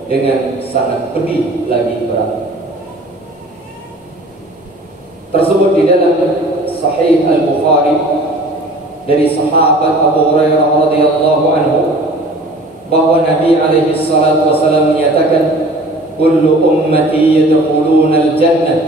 dengan sangat pedih lagi berat. Tersebut di dalam Sahih Al-Bukhari dari sahabat Abu Hurairah radhiyallahu anhu bahwa Nabi alaihi salatu wasallam menyatakan, kullu ummati yadkhuluna al-jannah,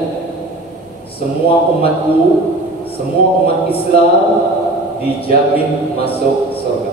semua umatku, semua umat Islam dijamin masuk surga.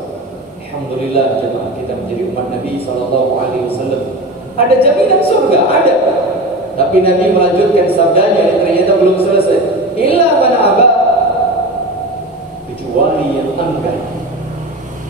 Alhamdulillah jemaah, kita menjadi umat Nabi sallallahu alaihi wasallam. Ada jaminan surga, ada. Tapi Nabi melanjutkan sabdanya yang ternyata belum selesai. Illa man aba, kecuali yang enggan.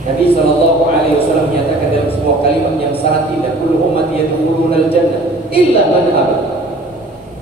Nabi sallallahu alaihi wasallam menyatakan dalam sebuah kalimat yang sangat indah, kullu ummati yadkhuluna al-jannah illa man aba.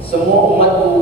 Semua umatku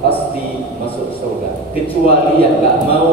pasti masuk surga, kecuali yang enggak mau,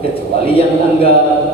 kecuali yang enggan.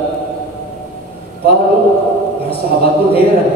Lalu para sahabat pun heran.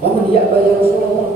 Waman ya'ba ya Rasulullah?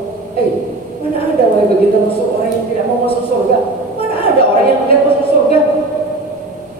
Mana ada wahai begitu Rasul orang yang tidak mau masuk surga? Mana ada orang yang tidak masuk surga?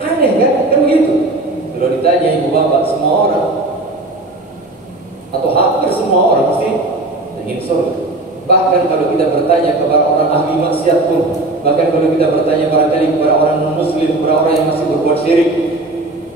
Aneh kan? Kan begitu. Kalau ditanya ibu bapak, semua orang atau hampir semua orang mesti ingin surga. Bahkan kalau kita bertanya kepada orang ahli maksiat pun, bahkan kalau kita bertanya barangkali kepada orang non-muslim, kepada orang yang masih berbuat syirik,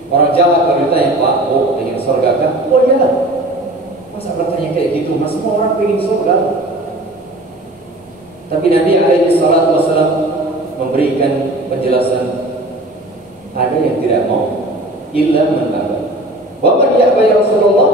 orang jahat, kalau ditanya, Pak, ingin surga kan? Oh iyalah. Masa bertanya kayak gitu? Mas, semua orang ingin surga. Tapi Nabi alaihi salatu wasallam memberikan penjelasan, ada yang tidak mau, illa man aba. Wa man ya'ba ya Rasulullah?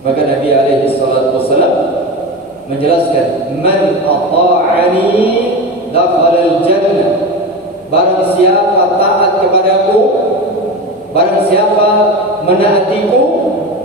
Maka Nabi alaihi salatu wasallam menjelaskan, man ata'ani dakhala al-jannah, barang siapa taat kepadaku, barang siapa menaatiku,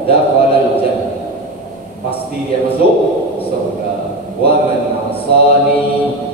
dakhala al-jannah, pasti dia masuk surga. Wa man 'asani,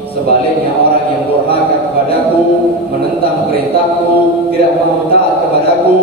sebaliknya orang yang durhaka kepadaku, menentang perintahku, tidak mau taat kepadaku,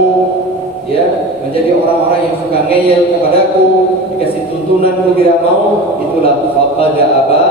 ya, menjadi orang-orang yang suka ngeyel kepadaku, dikasih tuntunan pun tidak mau, itulah faqad aba,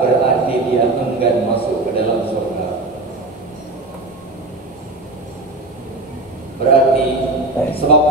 berarti dia enggan masuk ke dalam surga. Berarti sebab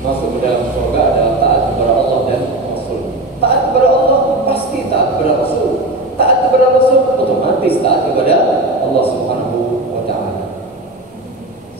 masuk ke dalam surga adalah taat kepada Allah dan Rasul. Taat kepada Allah pasti taat kepada Rasul. Taat kepada Rasul otomatis taat kepada Allah Subhanahu wa taala.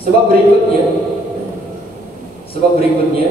Sebab berikutnya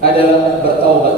adalah bertaubat.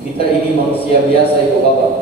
Kita ini manusia biasa, ibu bapak.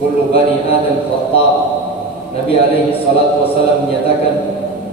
Kullu bani Adam khata'. Nabi alaihi salatu wasallam menyatakan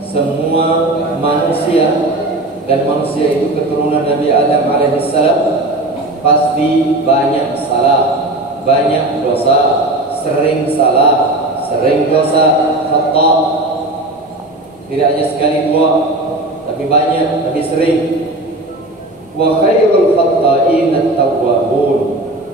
semua manusia, dan manusia itu keturunan Nabi Adam alaihi salam, pasti banyak salah, banyak dosa, sering salah, sering dosa, khata'. Tidak hanya sekali dua, tapi banyak, tapi sering. Wa khairul khata'in at-tawwabun.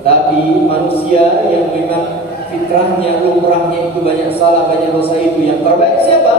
Tapi manusia yang memang fitrahnya, lumrahnya itu banyak salah, banyak dosa, itu yang terbaik siapa?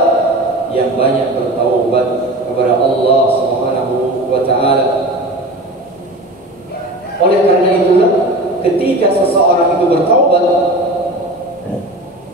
Yang banyak bertaubat kepada Allah Subhanahu wa taala. Oleh karena itulah ketika seseorang itu bertaubat,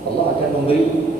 Allah akan memberi.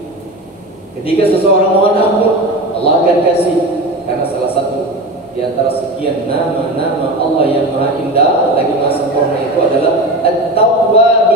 Ketika seseorang mohon ampun, Allah akan kasih. Karena salah satu di antara sekian nama-nama Allah yang maha indah lagi maha sempurna itu adalah At-Tawwab.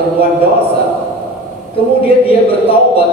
berbuat dosa, kemudian dia bertaubat,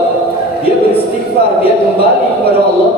dia beristighfar, dia kembali kepada Allah.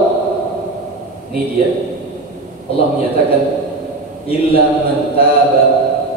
Ini dia. Allah menyatakan, illa man taba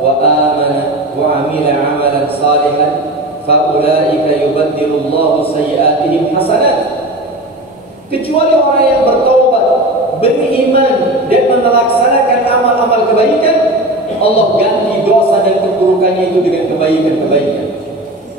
wa amana wa amila amalan salihan fa ulaika yubaddilullahu sayyi'atihim hasanat. Kecuali orang yang bertaubat, beriman dan melaksanakan amal-amal kebaikan, Allah ganti dosa dan keburukannya itu dengan kebaikan-kebaikan.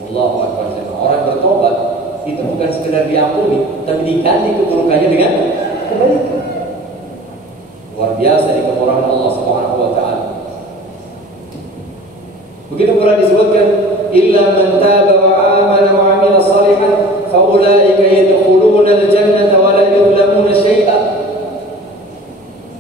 Allahu Akbar. Orang bertobat itu bukan sekedar diampuni, tapi diganti keburukannya dengan kebaikan. Luar biasa di kemurahan Allah Subhanahu wa taala. Begitu pula disebutkan, illa man taba wa amana wa amila salihan fa ulaika yadkhuluna al-jannata wa la yuzlamuna syai'a.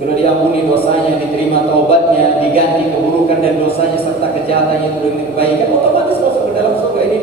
Kalau diampuni dosanya, diterima taubatnya, diganti keburukan dan dosanya serta kejahatannya itu dengan kebaikan, otomatis masuk ke dalam surga ini.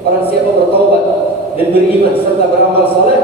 Orang siapa bertaubat dan beriman serta beramal saleh,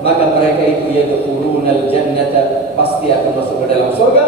maka mereka itu yadkhulunal jannata, pasti akan masuk ke dalam surga,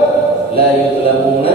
la yuzlamuna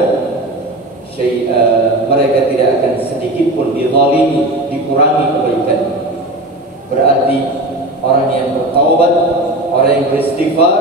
syai'a. Mereka tidak akan sedikit pun dizalimi, dikurangi kebaikan. Berarti orang yang bertaubat, orang yang beristighfar,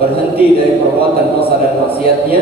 berhenti dari perbuatan dosa dan maksiatnya,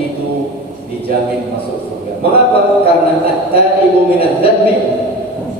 itu dijamin masuk surga. Mengapa? Karena at-taibu minadz-dzanbi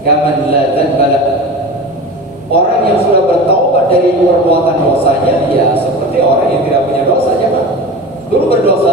kaman la dzanba lahu. Orang yang sudah bertaubat dari perbuatan dosanya, ya seperti orang yang tidak punya dosa. Jangan dulu berdosa,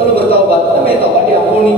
lalu bertaubat, namanya taubat diampuni,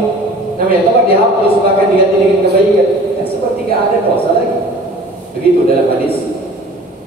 namanya taubat dihapus, bahkan diganti dengan kebaikan, ya seperti tidak ada dosa lagi. Begitu dalam hadis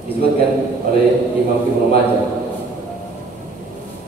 disebutkan oleh Imam Ibnu Majah,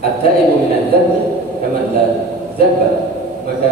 at-taibu minadz-dzanbi kaman la dzanba. Maka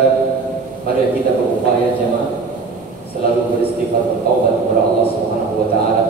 mari kita berupaya jemaah selalu beristighfar, bertaubat kepada Allah Subhanahu wa taala.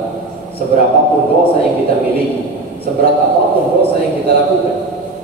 Seberapapun dosa yang kita miliki, seberat apapun dosa yang kita lakukan,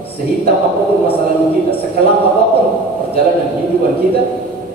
sehitam apapun masa lalu kita, sekelam apapun perjalanan kehidupan kita,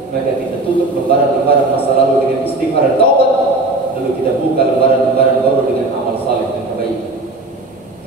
maka kita tutup lembaran-lembaran masa lalu dengan istighfar dan taubat, lalu kita buka lembaran-lembaran baru dengan amal saleh dan kebaikan.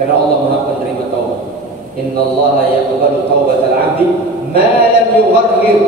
Karena Allah Maha penerima taubat. Innallaha yaqbalu taubatal 'abdi ma lam yughargir.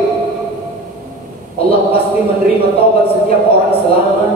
Allah pasti menerima taubat setiap orang selama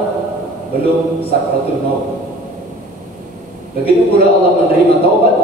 belum sakratul maut. Begitu pula Allah menerima taubat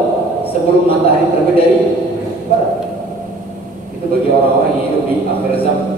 sebelum matahari terbit dari barat. Itu bagi orang-orang yang hidup di akhir zaman.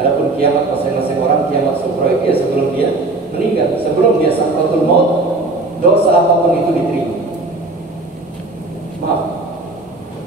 Adapun kiamat masing-masing orang, kiamat sukhra itu ya sebelum dia meninggal, sebelum dia sakratul maut, dosa apapun itu diterima. Maaf,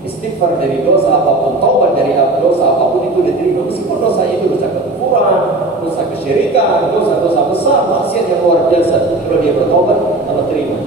istighfar dari dosa apapun, taubat dari dosa apapun itu diterima, meskipun dosanya itu dosa kekufuran, dosa kesyirikan, dosa-dosa besar, maksiat yang luar biasa. Kalau dia bertobat, Allah terima.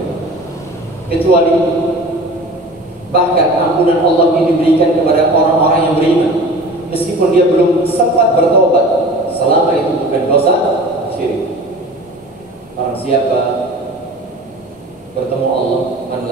Kecuali bahkan ampunan Allah ini diberikan kepada orang-orang yang beriman, meskipun dia belum sempat bertobat, selama itu bukan dosa syirik. Orang siapa bertemu Allah, man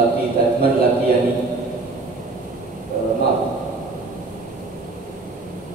laqiyani, maaf,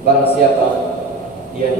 barang siapa yang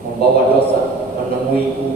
membawa dosa, menemuiku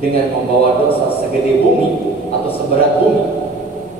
dengan membawa dosa segede bumi atau seberat bumi,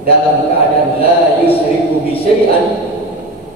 dalam keadaan la yusyriku bi syai'an,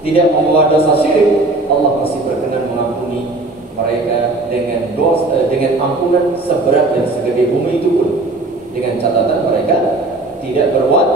tidak membawa dosa syirik, Allah masih berkenan mengampuni mereka dengan dosa, dengan ampunan seberat dan segede bumi itu pun, dengan catatan mereka tidak berbuat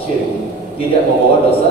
syirik, tidak membawa dosa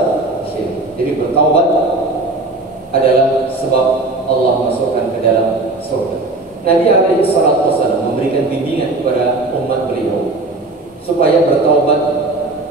syirik. Jadi bertaubat adalah sebab Allah masukkan ke dalam surga. Nabi alaihi salatu wasallam memberikan bimbingan kepada umat beliau supaya bertaubat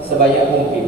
sebanyak mungkin.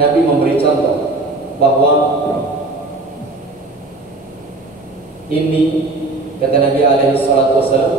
Nabi memberi contoh bahwa ini, kata Nabi alaihi salatu wasallam,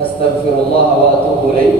astaghfirullah wa atubu ilaih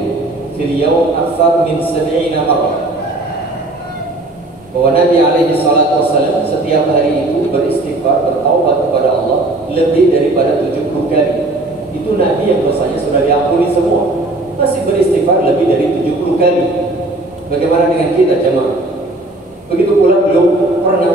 fil yawm akthar min 70 marrah. Bahwa Nabi alaihi salatu wasallam setiap hari itu beristighfar, bertaubat kepada Allah lebih daripada 70 kali. Itu Nabi yang dosanya sudah diampuni semua, masih beristighfar lebih dari 70 kali. Bagaimana dengan kita jemaah? Begitu pula belum pernah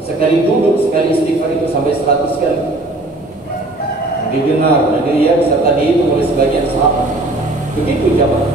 sekali duduk, sekali istighfar itu sampai 100 kali. Didengar dan dilihat serta dihitung oleh sebagian sahabat. Begitu jemaah.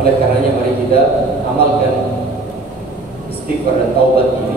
Oleh karenanya mari kita amalkan istighfar dan taubat ini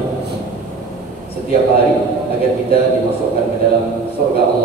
setiap hari agar kita dimasukkan ke dalam surga Allah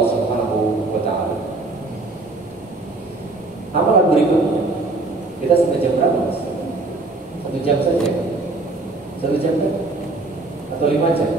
macam?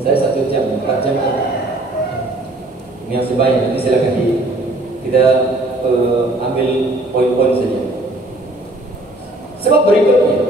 Saya 1 jam, 4 jam. Ini yang sebanyak. Nanti silakan kita ambil poin-poin saja. Sebab berikutnya,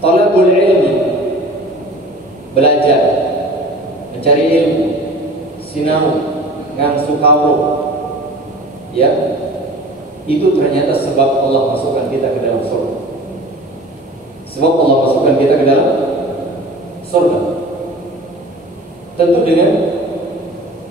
talabul ilmi, belajar, mencari ilmu, sinau, ngangsu kauro, ya, itu ternyata sebab Allah masukkan kita ke dalam surga. Sebab Allah masukkan kita ke dalam surga. Tentu dengan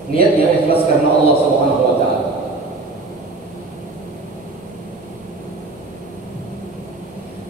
niat yang ikhlas karena Allah Subhanahu wa taala.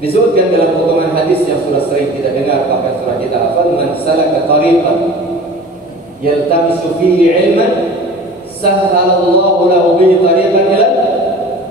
Disebutkan dalam potongan hadis yang sudah sering kita dengar, bahkan sudah kita hafal, man salaka tariqan yaltamisu fihi ilman sahhalallahu lahu bihi tariqan ila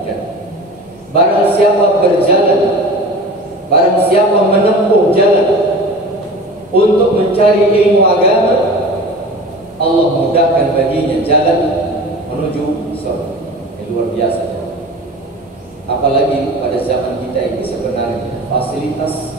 jannah. Barang siapa berjalan, barang siapa menempuh jalan untuk mencari ilmu agama, Allah mudahkan baginya jalan menuju surga. Ini luar biasa. Apalagi pada zaman kita ini sebenarnya fasilitas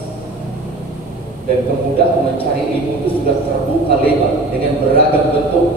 dan kemudahan mencari ilmu itu sudah terbuka lebar dengan beragam bentuk.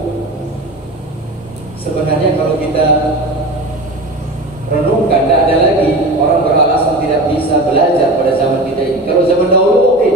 Sebenarnya kalau kita renungkan, tidak ada lagi orang beralasan tidak bisa belajar pada zaman kita ini. Kalau zaman dahulu oke,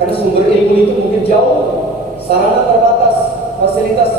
karena sumber ilmu itu mungkin jauh, sarana terbatas, fasilitas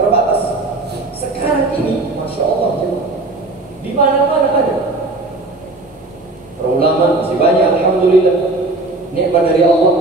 terbatas. Sekarang ini, masya Allah, di mana-mana ada. Para ulama masih banyak, alhamdulillah, nikmat dari Allah.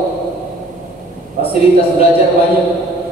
Fasilitas belajar banyak,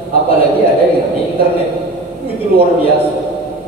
apalagi ada yang namanya internet. Itu luar biasa,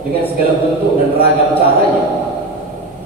dengan segala bentuk dan ragam caranya.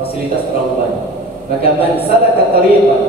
Fasilitas terlalu banyak. Maka man salaka tariqan,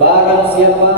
barang siapa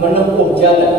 menempuh jalan.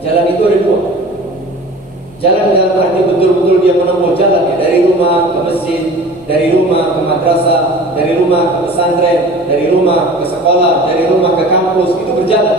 Jalan itu ada 2. Jalan dalam arti betul-betul dia menempuh jalan, ya, dari rumah ke masjid, dari rumah ke madrasah, dari rumah ke pesantren, dari rumah ke sekolah, dari rumah ke kampus, itu berjalan.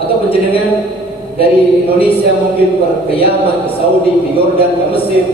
Atau penjenengan dari Indonesia mungkin ke Yaman, ke Saudi, ke Yordan, ke Mesir,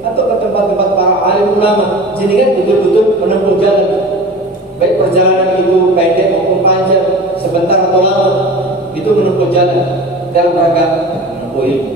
atau ke tempat-tempat para alim ulama, jenengan betul-betul menempuh jalan. Baik perjalanan itu pendek maupun panjang, sebentar atau lama, itu menempuh jalan dalam rangka menempuh ilmu.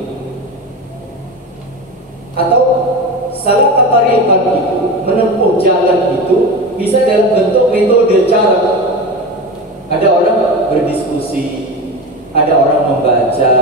Atau salah tariqan itu, menempuh jalan itu bisa dalam bentuk metode cara. Ada orang berdiskusi, ada orang membaca,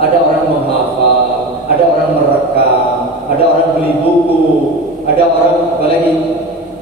ada orang menghafal, ada orang merekam, ada orang beli buku, ada orang apalagi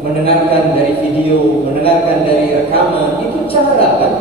mendengarkan dari video, mendengarkan dari rekaman. Itu cara kan?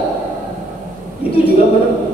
Itu juga menempuh.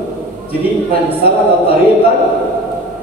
Jadi man salaka tariqan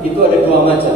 itu ada 2 macam.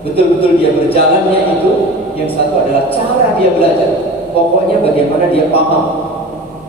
Betul-betul dia berjalannya itu, yang satu adalah cara dia belajar. Pokoknya bagaimana dia paham.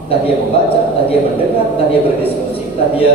Entah dia membaca, entah dia mendengar, entah dia berdiskusi, entah dia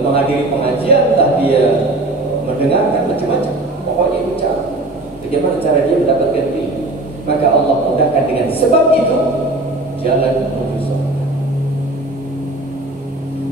menghadiri pengajian, entah dia mendengarkan, macam-macam. Pokoknya itu cara. Bagaimana cara dia mendapatkan ilmu. Maka Allah mudahkan dengan sebab itu jalan menuju surga.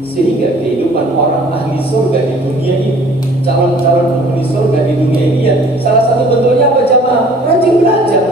Sehingga kehidupan orang ahli surga di dunia ini, calon-calon penghuni surga di dunia ini, ya, salah satu bentuknya apa jamaah? Rajin belajar.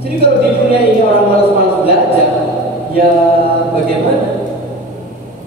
Jadi kalau di dunia ini orang malas-malas belajar, ya bagaimana?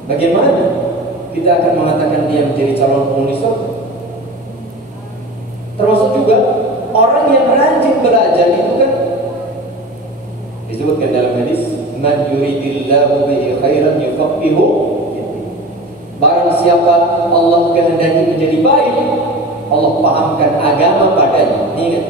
Bagaimana kita akan mengatakan dia menjadi calon penghuni surga? Termasuk juga orang yang rajin belajar itu kan disebutkan dalam hadis, man yuridillahu bihi khairan yufaqihu. Barang siapa Allah kehendaki menjadi baik, Allah pahamkan agama padanya. Ingat,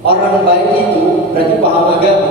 orang baik itu berarti paham agama.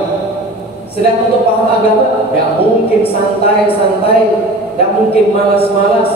Sedang untuk paham agama, tidak mungkin santai-santai, tidak mungkin malas-malas.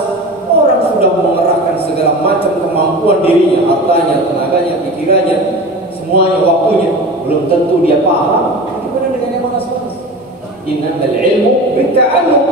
Orang sudah mengerahkan segala macam kemampuan dirinya, hartanya, tenaganya, pikirannya, semuanya, waktunya. Belum tentu dia paham. Gimana dengan yang malas-malas? Innamal ilmu bitta'allum.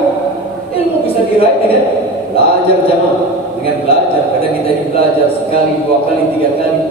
Ilmu bisa diraih dengan belajar jamaah, dengan belajar. Kadang kita ini belajar sekali, 2 kali, 3 kali,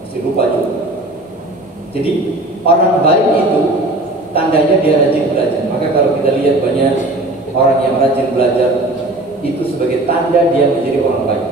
mesti lupa juga. Jadi orang baik itu tandanya dia rajin belajar. Maka kalau kita lihat banyak orang yang rajin belajar, itu sebagai tanda dia menjadi orang baik.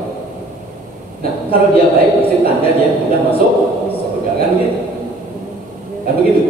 Nah, kalau dia baik, itu tanda dia sudah masuk surga, kan gitu. Kan begitu?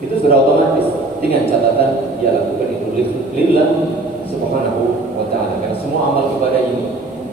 Itu sudah otomatis dengan catatan dia lakukan itu lillah subhanahu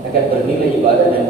akan bernilai ibadah dan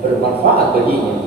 bermanfaat baginya.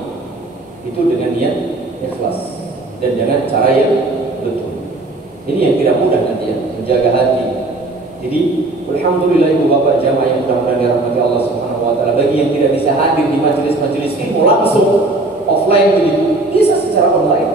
Itu dengan niat ikhlas dan dengan cara yang betul. Ini yang tidak mudah nanti ya, menjaga hati. Jadi alhamdulillah ibu bapak jamaah yang mudah-mudahan dirahmati Allah Subhanahu wa taala, bagi yang tidak bisa hadir di majelis-majelis ilmu langsung offline begitu, bisa secara online,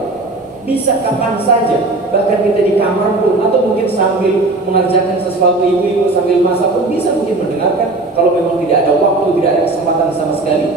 bisa kapan saja, bahkan kita di kamar pun, atau mungkin sambil mengerjakan sesuatu, ibu-ibu sambil masak pun bisa mungkin mendengarkan. Kalau memang tidak ada waktu, tidak ada kesempatan sama sekali,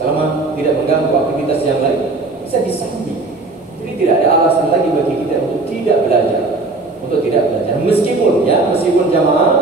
selama tidak mengganggu aktivitas yang lain, bisa disambung. Jadi tidak ada alasan lagi bagi kita untuk tidak belajar, meskipun jamaah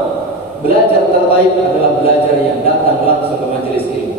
belajar terbaik adalah belajar yang datang langsung ke majelis ilmu.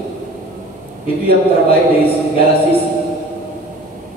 Itu yang terbaik dari segala sisi.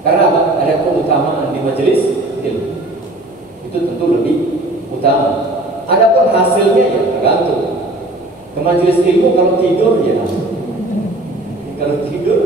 Karena apa? Ada keutamaan di majelis ilmu. Itu tentu lebih utama. Adapun hasilnya ya tergantung. Ke majelis ilmu kalau tidur ya. Kalau tidur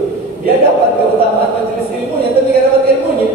dia dapat keutamaan majelis ilmunya, tapi nggak dapat ilmunya.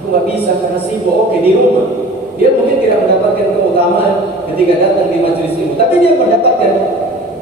Aku nggak bisa karena sibuk. Oke, di rumah dia mungkin tidak mendapatkan keutamaan ketika datang di majelis ilmu, tapi dia mendapatkan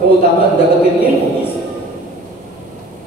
keutamaan mendapatkan ilmu bisa.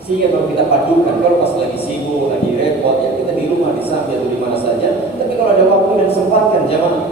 Sehingga kalau kita padukan, kalau pas lagi sibuk, lagi repot, ya kita di rumah, di samping atau di mana saja. Tapi kalau ada waktu dan sempatkan jamaah.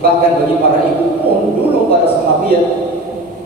Bahkan bagi para ibu pun dulu para sahabiat,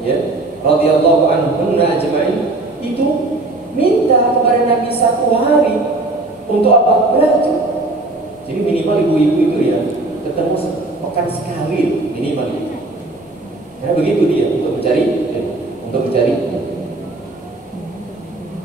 ya, radhiyallahu anhunna ajma'in, itu minta kepada Nabi 1 hari untuk apa? Belajar. Jadi minimal ibu-ibu itu ya ketemu pekan sekali minimal itu. Karena begitu dia untuk mencari.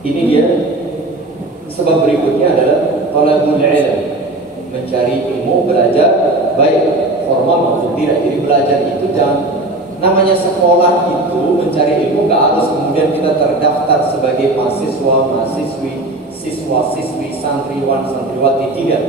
Ini dia sebab berikutnya adalah talabul ilm, mencari ilmu, belajar baik formal maupun tidak. Jadi belajar itu jangan, namanya sekolah itu mencari ilmu gak harus kemudian kita terdaftar sebagai mahasiswa, mahasiswi, siswa-siswi, santriwan, santriwati, tidak.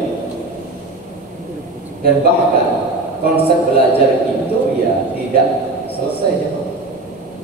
Dan bahkan konsep belajar itu ya tidak selesai.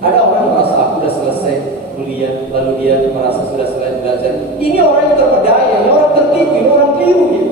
Ada orang merasa aku sudah selesai kuliah, lalu dia merasa sudah selesai belajar. Ini orang yang terpedaya, ini orang tertipu, ini orang keliru ya.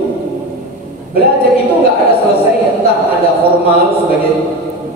Belajar itu nggak ada selesai, entah ada formal sebagai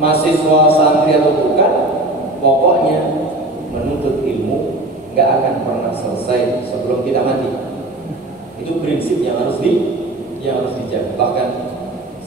mahasiswa, santri atau bukan. Pokoknya menuntut ilmu nggak akan pernah selesai sebelum kita mati. Itu prinsip yang harus dijaga. Bahkan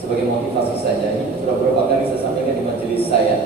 sebagai motivasi saja, ini sudah beberapa kali saya sampaikan di majelis saya.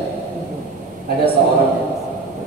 Ada seorang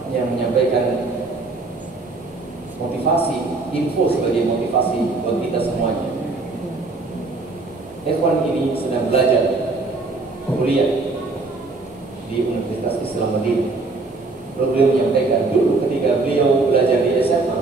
yang menyampaikan motivasi, info sebagai motivasi buat kita semuanya. Ikhwan ini sedang belajar kuliah di Universitas Islam Madinah. Beliau menyampaikan dulu ketika beliau belajar di SMA,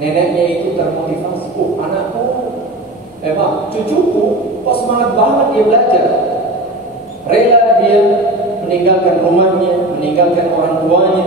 neneknya itu termotivasi. Anakku, cucuku kok semangat banget dia belajar. Rela dia meninggalkan rumahnya, meninggalkan orang tuanya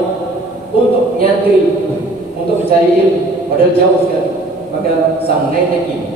untuk nyantri, untuk mencari ilmu, padahal jauh sekali. Maka sang nenek ini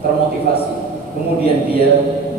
termotivasi. Kemudian dia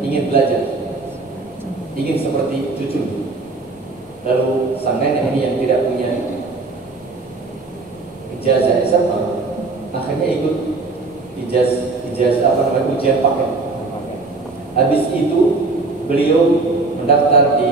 ingin belajar, ingin seperti cucu. Lalu sang nenek ini yang tidak punya ijazah SMA, akhirnya ikut ijazah ujian paket. Habis itu beliau mendaftar di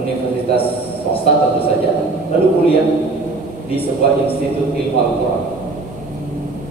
universitas swasta tentu saja, lalu kuliah di sebuah institut ilmu Al-Quran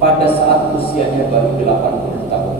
pada saat usianya baru 80 tahun.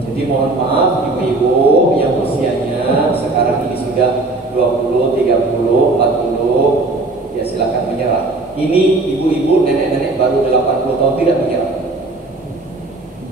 Jadi mohon maaf ibu-ibu yang usianya sekarang ini sudah 20, 30, 40, ya silakan menyerah. Ini ibu-ibu, nenek-nenek baru 80 tahun tidak menyerah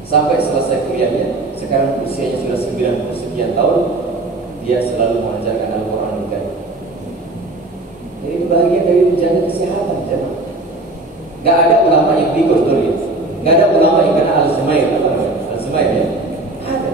sampai selesai kuliahnya. Sekarang usianya sudah 90 sekian tahun, dia selalu mengajarkan Al-Quran. Jadi itu bagian dari menjaga kesehatan jemaah. Gak ada ulama yang tidur dulu, gak ada ulama yang kena Alzheimer ya. Ada.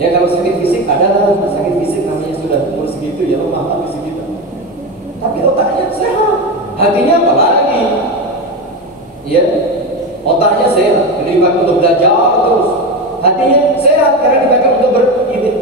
Ya kalau sakit fisik ada lah, sakit fisik namanya sudah umur segitu ya lemah habis segitu. Tapi otaknya sehat, hatinya apa lagi? Ya, otaknya sehat, diberikan untuk belajar terus. Hatinya sehat karena diberikan untuk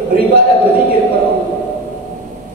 beribadah, berzikir kepada Allah.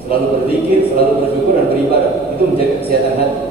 Selalu berzikir, selalu bersyukur dan beribadah. Itu menjaga kesehatan hati.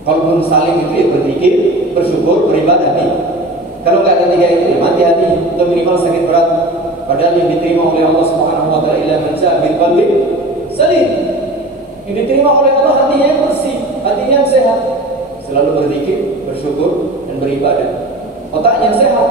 Kalau belum saling itu ya berzikir, bersyukur, beribadah nih. Kalau nggak ada tiga itu ya mati hati. Atau minimal sakit berat. Padahal yang diterima oleh Allah Subhanahu wa taala illa man syaa bil qalbi salim. Yang diterima oleh Allah hatinya yang bersih, hatinya yang sehat, selalu berzikir, bersyukur, dan beribadah. Otaknya yang sehat,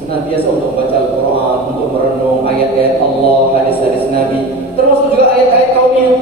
senantiasa untuk membaca Al-Quran, untuk merenung ayat-ayat Allah, hadis-hadis Nabi, termasuk juga ayat-ayat kaumnya.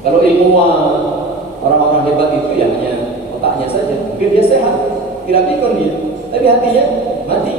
Kalau ilmuwan, orang-orang hebat itu yang hanya otaknya saja, mungkin dia sehat, tidak pikun dia, tapi hatinya mati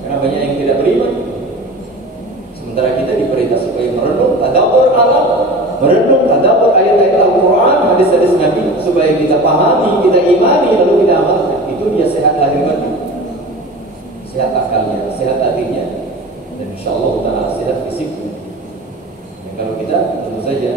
karena banyak yang tidak beriman. Sementara kita diperintah supaya merenung tadabbur alam, merenung tadabbur ayat-ayat Al-Quran, hadis-hadis Nabi, supaya kita pahami, kita imani, lalu kita amalkan. Itu dia sehat lahir batin, sehat akalnya, sehat hatinya, dan insyaallah ta'ala sehat fisiknya. Dan kalau kita tentu saja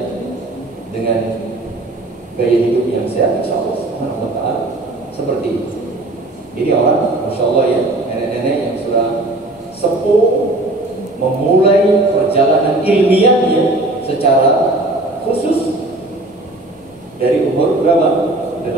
dengan gaya hidup yang sehat, insyaallah subhanahu wa ta'ala seperti itu. Ini orang, masya Allah ya, nenek-nenek yang sudah sepuh memulai perjalanan ilmiahnya secara khusus dari umur berapa? 80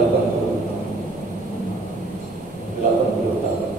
tahun.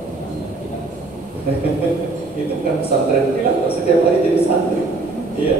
Itu kan pesantren kita, setiap hari jadi santri. Iya.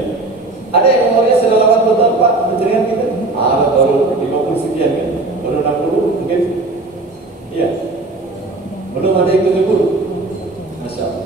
Ada yang umurnya sudah 80 tahun, Pak, berjalan kita. Baru 50 sekian kan, baru 60 mungkin. Iya. Belum ada yang 70. Masya Allah.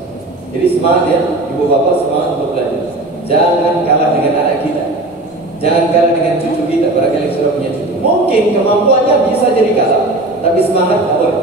Jadi semangat ya, ibu bapak semangat untuk belajar. Jangan kalah dengan anak kita, jangan kalah dengan cucu kita. Barangkali sudah punya cucu, mungkin kemampuannya bisa jadi kalah, tapi semangat tak boleh.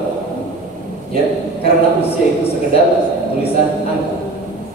Ya, karena usia itu sekedar tulisan angka.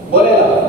Bolehlah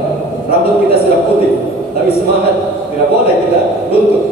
rambut kita sudah putih, tapi semangat tidak boleh kita luntur,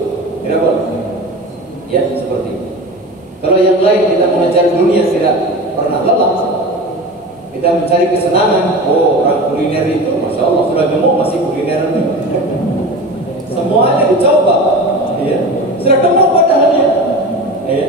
tidak boleh. Ya, seperti itu. Kalau yang lain kita mengejar dunia tidak pernah lelah. Kita mencari kesenangan. Oh, orang kuliner itu, masya Allah sudah gemuk masih kuliner. Semuanya dicoba. Ya, sudah gemuk padahal dia. Ya.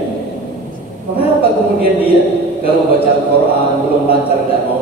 Mengapa kemudian dia kalau baca Al-Quran belum lancar, tidak mau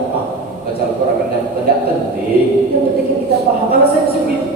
baca Al-Quran tidak penting. Yang penting kita paham. Karena saya mesti begitu.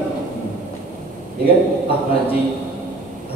Ya kan? Ngaji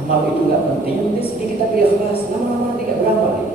amal itu nggak penting. Yang penting sedikit tapi ikhlas. Lama-lama nanti nggak berapa nih.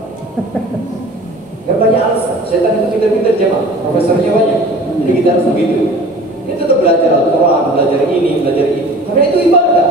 Gak banyak alasan. Setan itu pintar-pintar jemaah, profesornya banyak. Jadi kita harus begitu. Ini tetap belajar Al-Quran, belajar ini, belajar itu. Karena itu ibadah.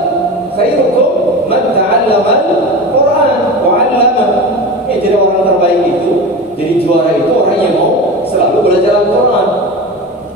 Khairukum man ta'allama Al-Quran wa 'allama. Jadi orang terbaik itu, jadi juara itu orang yang mau selalu belajar Al-Quran.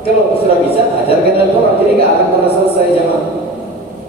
Kalau sudah bisa, ajarkan Al-Quran. Jadi gak akan pernah selesai jemaah.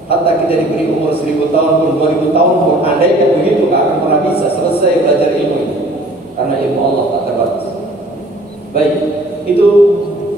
Hatta kita diberi umur 1000 tahun pun, 2000 tahun pun, andai kan begitu, gak akan pernah bisa selesai belajar ilmu ini. Karena ilmu Allah tak terbatas. Baik, itu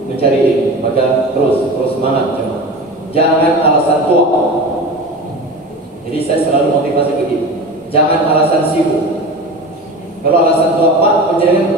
mencari ilmu, maka terus semangat jemaah. Jangan alasan tua. Jadi saya selalu motivasi begitu. Jangan alasan sibuk. Kalau alasan tua, Pak, penjaringan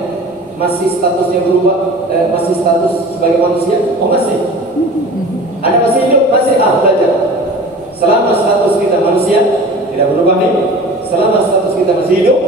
masih statusnya berubah, masih status sebagai manusia? Oh masih. Anda masih hidup, masih belajar. Selama status kita manusia tidak berubah nih. Selama status kita masih hidup,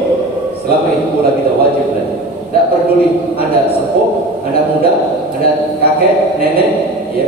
selama itu pula kita wajib belajar. Tidak peduli Anda sepuh, Anda muda, Anda kakek, nenek, ya,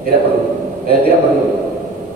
tidak perlu. Tidak perlu.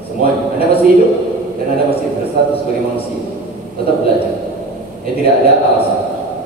Semuanya. Anda masih hidup dan Anda masih berstatus sebagai manusia. Tetap belajar. Ya, tidak ada alasan.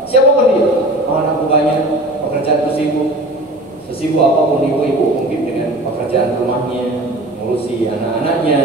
Siapapun dia, anakku banyak, pekerjaanku sibuk, sesibuk apapun ibu-ibu mungkin dengan pekerjaan rumahnya, ngurusi anak-anaknya,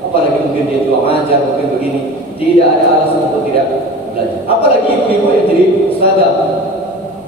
apalagi mungkin dia juga ngajar, mungkin begini. Tidak ada alasan untuk tidak belajar. Apalagi ibu-ibu yang jadi ustazah,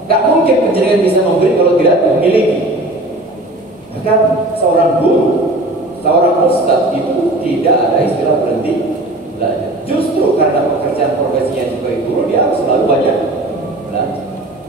gak mungkin penjaringan bisa memberi kalau tidak memiliki. Maka seorang guru, seorang ustaz itu tidak ada istilah berhenti belajar. Justru karena pekerjaan profesinya sebagai guru, dia harus selalu banyak belajar.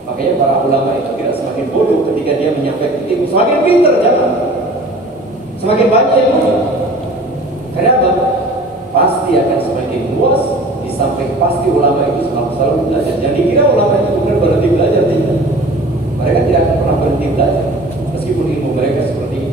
Makanya para ulama itu tidak semakin bodoh ketika dia menyampaikan ilmu, semakin pintar jangan. Semakin banyak ilmu. Kenapa? Pasti akan semakin luas. Sampai pasti ulama itu selalu belajar. Jangan dikira ulama itu bukan berhenti belajar, tidak. Mereka tidak akan pernah berhenti belajar, meskipun ilmu mereka seperti ini.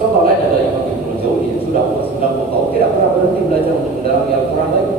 Contoh lain adalah Imam Ibnu Jauzi yang sudah umur 90 tahun tidak pernah berhenti belajar untuk mendalami Al-Quran lagi.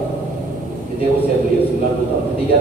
Jadi usia beliau 90 tahun ketika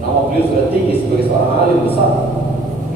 nama beliau sudah tinggi sebagai seorang alim besar.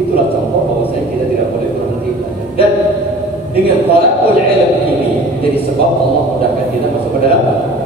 Itulah contoh bahwa kita tidak boleh berhenti belajar. Dan dengan talaqul ilm ini jadi sebab Allah mudahkan kita masuk ke dalam.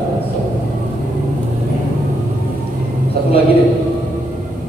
Satu lagi deh.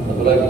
Satu lagi.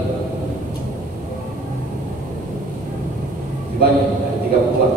Banyak, ada 30-an.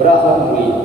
berakhlak mulia.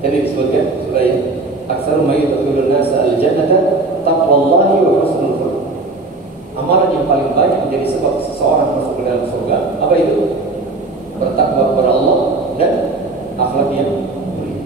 Jadi disebutkan supaya aksar ma yudkhilun nasa al-jannata taqwallahi wa husnul khuluq. Amalan yang paling banyak menjadi sebab seseorang masuk ke dalam surga apa itu? Bertakwa kepada Allah dan akhlak yang mulia.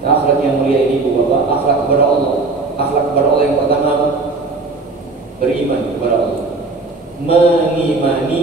Nah, akhlak yang mulia ini Ibu Bapak, akhlak kepada Allah. Akhlak kepada Allah yang pertama beriman kepada Allah, mengimani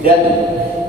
dan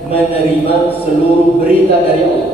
menerima seluruh berita dari Allah.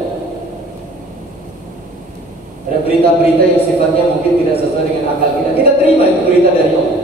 Ada berita-berita yang sifatnya mungkin tidak sesuai dengan akal kita, kita terima itu berita dari Allah.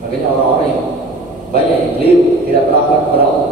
Makanya orang-orang yang banyak yang keliru, tidak berakhlak kepada Allah.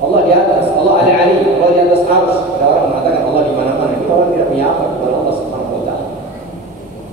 Allah di atas, Allah Ali, Allah di atas arsy. Ada orang mengatakan Allah di mana-mana. Itu orang tidak punya akhlak kepada Allah Subhanahu wa taala.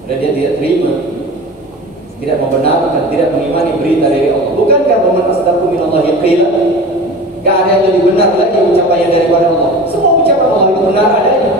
Dan dia tidak terima, tidak membenarkan, tidak mengimani berita dari Allah. Bukankah man asdaqu minallahi qila? Gak ada yang lebih benar lagi ucapannya daripada Allah. Semua ucapan Allah itu benar adanya.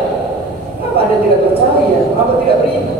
Kenapa Anda tidak percaya? Kenapa tidak beriman?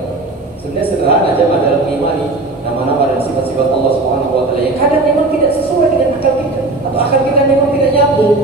Sebenarnya sederhana aja dalam mengimani nama-nama dan sifat-sifat Allah Subhanahu wa taala yang kadang memang tidak sesuai dengan akal kita, atau akal kita memang tidak nyambung.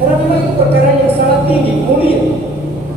Karena memang itu perkara yang sangat tinggi, mulia.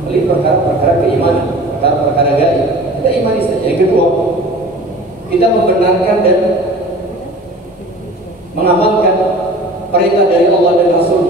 Ini perkara keimanan, perkara gaib. Kita imani saja. Yang kedua, kita membenarkan dan mengamalkan perintah dari Allah dan Rasul.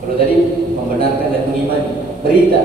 Kalau tadi membenarkan dan mengimani berita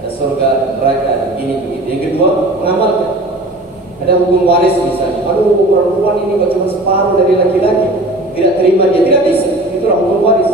ada surga, neraka, begini begitu. Yang kedua, mengamalkan. Ada hukum waris misalnya. Aduh, perempuan ini cuma separuh dari laki-laki, tidak terima dia, tidak bisa. Itulah hukum waris.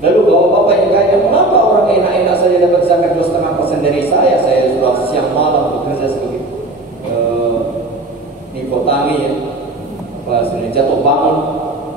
Lalu bapak-bapak yang kaya, mengapa orang enak-enak saja dapat zakat 2,5% dari saya? Saya sudah siang malam bekerja sebagai nikotangi ya, sudah jatuh bangun.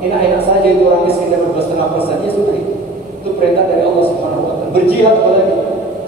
Enak-enak saja itu orang miskin dapat 2,5%. Ya sudah itu perintah dari Allah Subhanahu wa taala. Berjihad apalagi?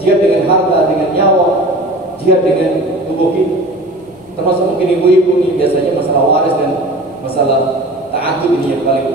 Jihad dengan harta, dengan nyawa, jihad dengan tubuh kita. Termasuk mungkin ibu-ibu nih biasanya masalah waris dan masalah ta'addud ini yang paling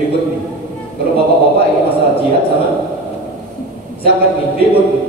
ribet nih. Kalau bapak-bapak ini masalah jihad sama zakat nih ribet nih.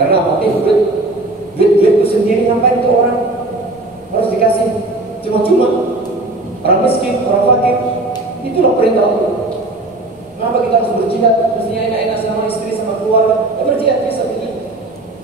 Karena apa? Duit itu sendiri ngapain itu orang harus dikasih cuma-cuma? Orang miskin, orang fakir, itulah perintah Allah. Kenapa kita harus berjihad? Mestinya enak-enak sama istri, sama keluarga. Ya berjihad bisa begini.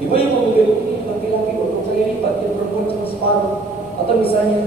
Ibu-ibu mungkin ini laki-laki 2 kali lipat, dia perempuan cuma separuh. Atau misalnya,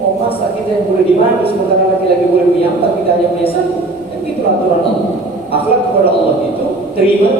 oh masa kita yang boleh dimandu sementara laki-laki boleh menyampak, kita hanya punya satu. Dan itulah aturan Allah. Akhlak kepada Allah itu terima,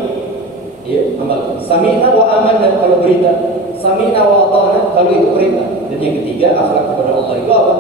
ya, amal. Sami'na wa amanna kalau berita, sami'na wa ata'na kalau itu perintah. Dan yang ketiga, akhlak kepada Allah itu apa?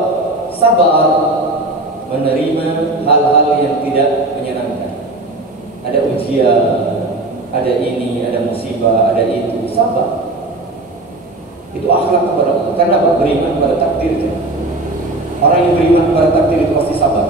Sabar, menerima hal-hal yang tidak menyenangkan. Ada ujian, ada ini, ada musibah, ada itu, sabar. Itu akhlak kepada Allah. Karena apa? Beriman pada takdir. Orang yang beriman pada takdir itu pasti sabar.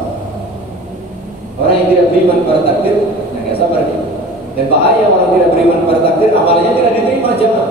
Orang yang tidak beriman pada takdir, nggak sabar dia. Dan bahaya orang tidak beriman pada takdir, amalnya tidak diterima jemaah.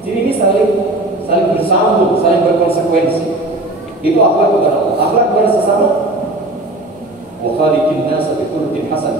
Jadi ini saling bersambung, saling berkonsekuensi. Itu akhlak kepada Allah. Akhlak kepada sesama. Wa khaliqin nas bi khuluqin hasan.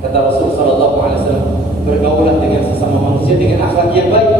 Kata Rasul sallallahu alaihi wasallam, bergaulah dengan sesama manusia dengan akhlak yang baik.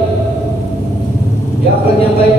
Ya, akhlak yang baik.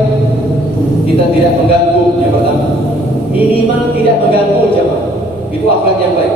Kita tidak mengganggu, yang pertama. Minimal tidak mengganggu jemaah. Itu akhlak yang baik.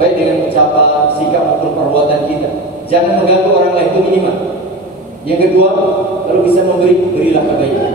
Baik dengan ucapan, sikap maupun perbuatan kita. Jangan mengganggu orang lain, itu minimal. Yang kedua, kalau bisa berilah kebaikan.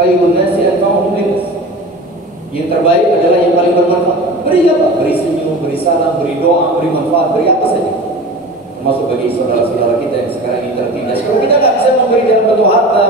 Khairun nasi anfa'uhum linnas. Yang terbaik adalah yang paling bermanfaat. Beri apa? Beri senyum, beri salam, beri doa, beri manfaat, beri apa saja. Termasuk bagi saudara-saudara kita yang sekarang ini tertindas. Kalau kita nggak bisa memberi dalam bentuk harta,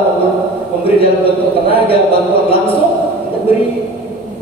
memberi dalam bentuk tenaga, bantuan langsung, kita beri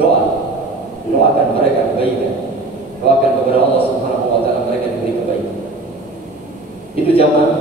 doa. Doakan mereka kebaikan. Doakan kepada Allah Subhanahu wa taala mereka diberi kebaikan. Itu jamaah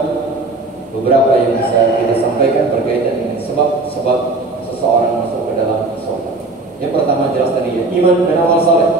beberapa yang bisa kita sampaikan berkaitan dengan sebab-sebab seseorang masuk ke dalam surga. Yang pertama jelas tadi ya, iman dan amal saleh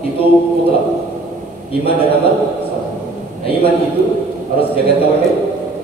itu mutlak. Iman dan amal saleh. Nah, iman itu harus jaga tauhid,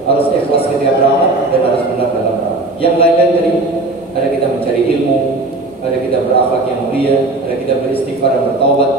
harus ikhlas ketika beramal dan harus benar dalam beramal. Yang lain-lain tadi ada kita mencari ilmu, ada kita berakhlak yang mulia, ada kita beristighfar dan bertaubat,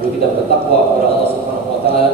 lalu kita bertakwa kepada Allah Subhanahu wa taala,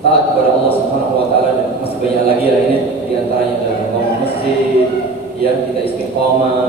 taat kepada Allah Subhanahu wa taala, dan masih banyak lagi lainnya. Di antaranya adalah bangun masjid, ya, kita istiqomah,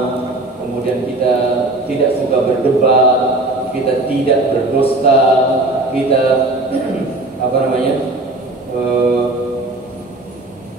kemudian kita tidak suka berdebat, kita tidak berdusta, kita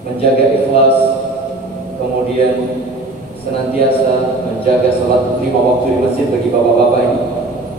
menjaga ikhlas, kemudian senantiasa menjaga salat 5 waktu di masjid bagi bapak-bapak ini,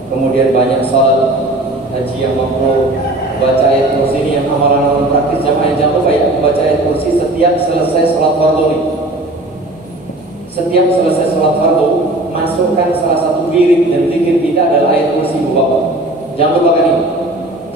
kemudian banyak salat, haji yang makruh, baca ayat kursi. Ini yang amalan-amalan praktis jamaah. Jangan lupa ya, baca ayat kursi setiap selesai salat fardu ini. Setiap selesai salat fardu, masukkan salah satu wirid dan zikir kita adalah ayat kursi, Bu Bapak. Jangan lupakan ini.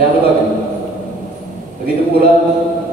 Jangan lupakan. Begitu pula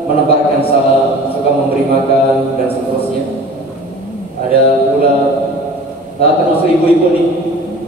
menebarkan salam, suka memberi makan dan seterusnya. Ada pula termasuk ibu-ibu nih,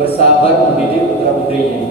bersabar mendidik putra-putrinya.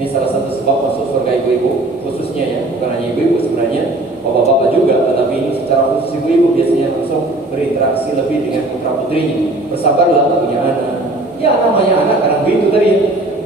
Ini salah satu sebab masuk surga ibu-ibu, khususnya ya, bukan hanya ibu-ibu sebenarnya, bapak-bapak juga, tetapi ini secara khusus ibu-ibu biasanya langsung berinteraksi lebih dengan putra-putrinya. Bersabarlah punya anak. Ya namanya anak kadang begitu tadi,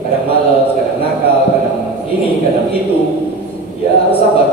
kadang malas, kadang nakal, kadang ini, kadang itu. Ya harus sabar.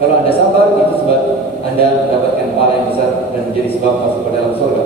Kalau Anda sabar, itu sebab Anda mendapatkan pahala yang besar dan menjadi sebab masuk ke dalam surga.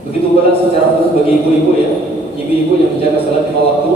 Begitu pula secara khusus bagi ibu-ibu ya, ibu-ibu yang menjaga salat 5 waktu,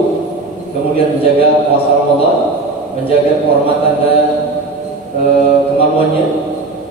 kemudian menjaga puasa Ramadan, menjaga kehormatan dan kemaluannya.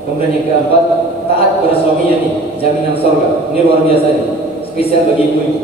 Kemudian yang keempat, taat pada suaminya nih, jaminan surga. Ini luar biasa nih, spesial bagi ibu-ibu,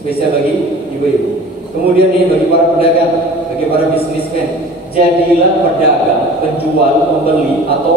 spesial bagi ibu-ibu. Kemudian nih bagi para pedagang, bagi para bisnismen, jadilah pedagang, penjual, pembeli atau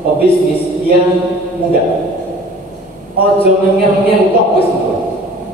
pebisnis yang mudah. Ojo ngel-ngel kok wis.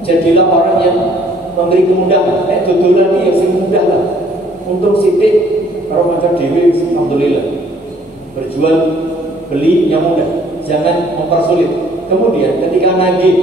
Jadilah orang yang memberi kemudahan. Dodolan iki ya sing mudah lah. Untung sithik karo kanca dhewe alhamdulillah. Berjual beli yang mudah, jangan mempersulit. Kemudian ketika nagih,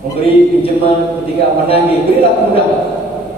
memberi pinjaman, ketika menagih, berilah kemudahan.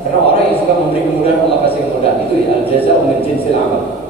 Karena orang yang suka memberi kemudahan Allah kasih kemudahan. Itu ya al-jazaa'u min jinsil amal.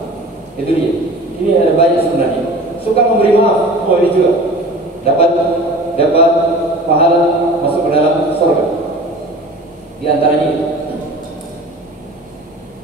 Itu dia. Ini ada banyak sebenarnya. Suka memberi maaf, ini juga dapat pahala masuk ke dalam surga. Di antaranya itu.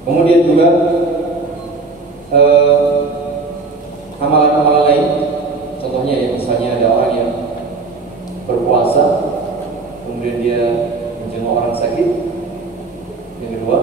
Kemudian juga amalan-amalan lain. Contohnya ya, misalnya ada orang yang berpuasa, kemudian dia menjenguk orang sakit. Yang kedua,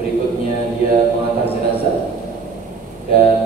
berikutnya dia mengantar jenazah, dan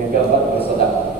yang keempat bersedekah.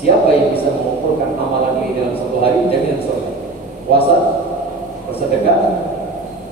Siapa yang bisa mengumpulkan amalan ini dalam satu hari, jaminan surga. Puasa, bersedekah,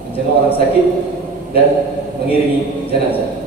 menjenguk orang sakit, dan mengiringi jenazah.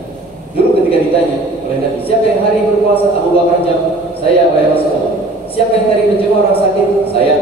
Dulu ketika ditanya oleh Nabi, siapa yang hari berpuasa? Abu Bakar jawab, saya wahai Rasulullah. Siapa yang hari menjenguk orang sakit? Saya.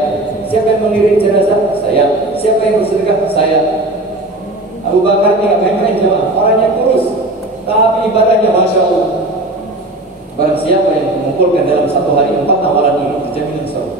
Siapa yang mengiringi jenazah? Saya. Siapa yang bersedekah? Saya. Abu Bakar ini gak main-main jemaah, orangnya kurus, tapi ibadahnya Masya Allah. Barang siapa yang mengumpulkan dalam satu hari 4 amalan ini, jaminan surga.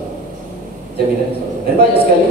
Jaminan surga. Dan banyak sekali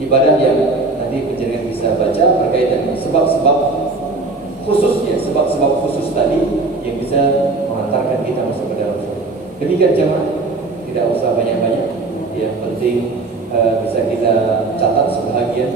ibadah yang nanti penjenengan bisa baca berkaitan dengan sebab-sebab khususnya, sebab-sebab khusus tadi yang bisa mengantarkan kita masuk ke dalam surga. Demikian jemaah, tidak usah banyak-banyak. Yang penting bisa kita catat sebahagian,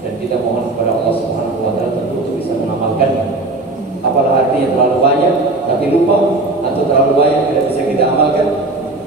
dan kita mohon kepada Allah Subhanahu wa taala tentu untuk bisa mengamalkannya. Apalah artinya terlalu banyak tapi lupa, atau terlalu banyak tidak bisa kita amalkan,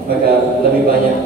maka lebih banyak,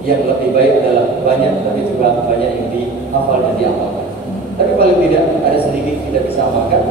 yang lebih baik adalah banyak tapi juga banyak yang dihafal dan diamalkan. Tapi paling tidak ada sedikit kita bisa amalkan,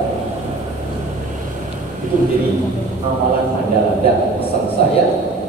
itu menjadi amalan andalan. Dan pesan saya,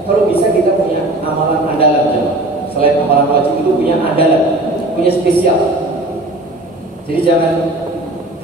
kalau bisa kita punya amalan andalan, selain amalan wajib itu punya andalan, punya spesial. Jadi jangan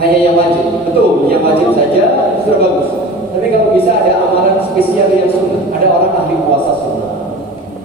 hanya yang wajib. Betul, yang wajib saja sudah bagus. Tapi kalau bisa ada amalan spesial yang sunnah. Ada orang ahli puasa sunnah,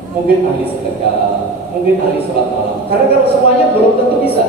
mungkin ahli sedekah, mungkin ahli sholat malam. Karena kalau semuanya belum tentu bisa.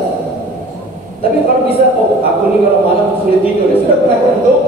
Tapi kalau bisa, oh aku ini kalau malam sulit tidur, ya sudah pernah untuk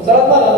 sholat malam.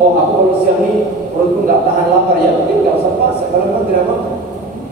Oh aku kalau siang ini perutku nggak tahan lapar, ya mungkin nggak usah puasa. Kalau memang tidak mampu.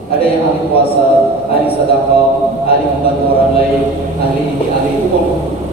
Ada yang ahli puasa, ahli sedekah, ahli membantu orang lain, ahli ini, ahli itu.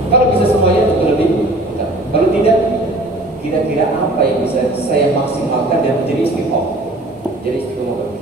Kalau bisa semuanya itu lebih mudah. Kalau tidak, kira-kira apa yang bisa saya maksimalkan dan menjadi istiqomah? Jadi istiqomah bagi.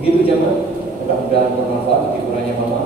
Begitu jemaah. Mudah-mudahan bermanfaat bagi kurangnya mama.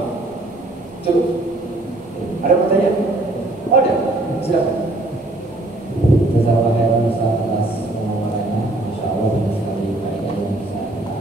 Coba. Ada pertanyaan? Oh, ada. Silakan. Jazakallahu khairan atas pemaparannya. Insyaallah banyak sekali faedah yang bisa kita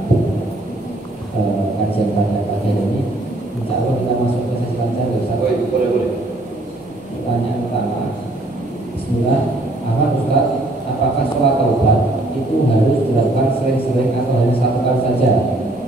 sering-sering atau hanya satu kali saja?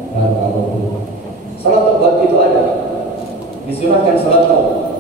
Barakallahu. Salat taubat itu ada. Disunahkan salat taubat.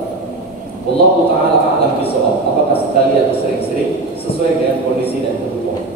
Allah Ta'ala a'lam bishawab. Apakah sekali atau sering-sering sesuai dengan kondisi dan kebutuhan.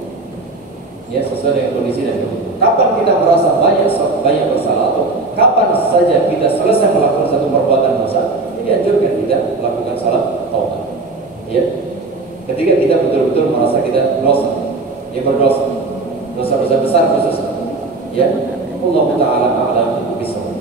Ya, sesuai dengan kondisi dan kebutuhan. Kapan kita merasa banyak bersalah atau kapan saja kita selesai melakukan satu perbuatan dosa, ini anjurkan kita melakukan salat taubat. Ya, ketika kita betul-betul merasa kita dosa, ya berdosa, dosa-dosa besar khususnya. Ya, Allah Ta'ala a'lam bishawab.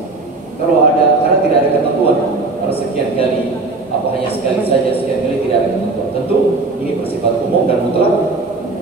Kalau ada, karena tidak ada ketentuan harus sekian kali, apa hanya sekali saja, sekian kali, tidak ada ketentuan. Tentu ini bersifat umum dan mutlak,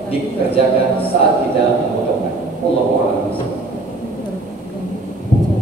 dikerjakan saat kita membutuhkan. Allahu a'lam bishawab.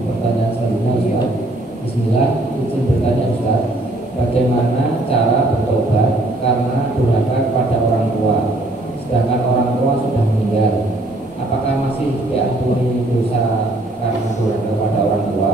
Pertanyaan selanjutnya Ustaz. Bismillah, izin bertanya Ustaz, bagaimana cara bertobat karena durhaka kepada orang tua, sedangkan orang tua sudah meninggal? Apakah masih diampuni dosa karena durhaka kepada orang tua?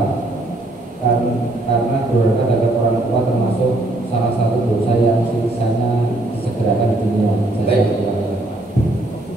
Karena durhaka terhadap orang tua termasuk salah satu dosa yang sisanya disegerakan di dunia. Baik.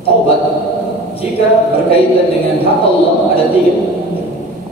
Taubat jika berkaitan dengan hak Allah ada 3.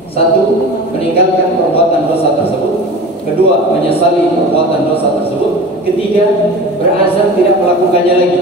1. Meninggalkan perbuatan dosa tersebut. 2. Menyesali perbuatan dosa tersebut. 3. Berazam tidak melakukannya lagi.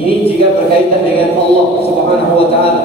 Ini jika berkaitan dengan Allah Subhanahu wa Ta'ala.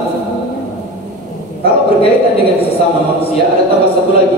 Kalau berkaitan dengan sesama manusia, ada tambah satu lagi.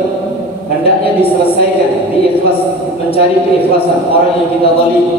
Hendaknya diselesaikan, diikhlas, mencari keikhlasan orang yang kita zalimi.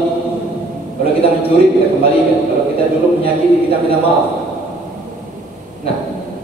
Kalau kita mencuri, kita kembalikan. Kalau kita dulu menyakiti, kita minta maaf. Nah,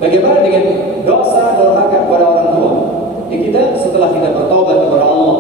bagaimana dengan dosa durhaka kepada orang tua? Ya, kita setelah kita bertobat kepada Allah,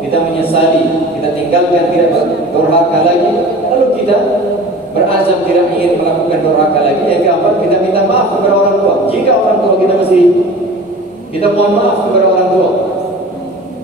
kita menyesali, kita tinggalkan, tidak durhaka lagi, lalu kita berazam tidak ingin melakukan durhaka lagi, ya keempat, kita minta maaf kepada orang tua. Jika orang tua kita masih hidup, kita mohon maaf kepada orang tua.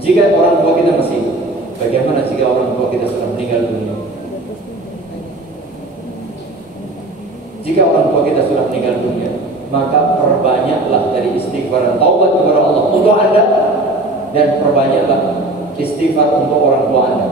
Jika orang tua kita masih hidup, bagaimana jika orang tua kita sudah meninggal dunia? Jika orang tua kita sudah meninggal dunia, maka perbanyaklah dari istighfar dan taubat kepada Allah untuk Anda, dan perbanyaklah istighfar untuk orang tua Anda.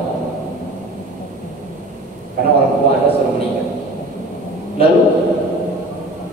Karena orang tua Anda sudah meninggal. Lalu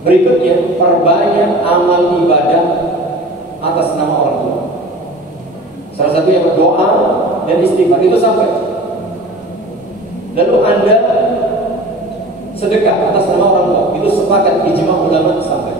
berikutnya, perbanyak amal ibadah atas nama orang tua. Salah satu yang berdoa dan istighfar itu sampai. Lalu Anda sedekah atas nama orang tua, itu sepakat ijma ulama sampai.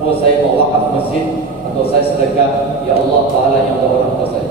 Oh, saya mau wakaf masjid atau saya sedekah, ya Allah Ta'ala yang untuk orang tua saya,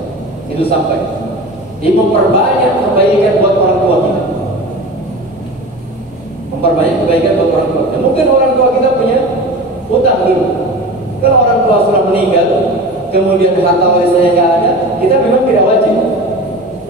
itu sampai. Ini memperbanyak kebaikan buat orang tua kita, memperbanyak kebaikan buat orang tua. Dan mungkin orang tua kita punya utang dulu. Kalau orang tua sudah meninggal, kemudian harta warisannya nggak ada, kita memang tidak wajib.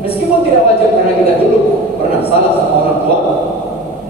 Meskipun tidak wajib karena kita dulu pernah salah sama orang tua.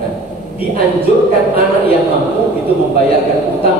Nah, dianjurkan anak yang mampu itu membayarkan utang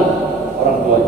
orang tua.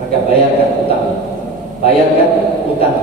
Maka bayarkan utang, bayarkan utang.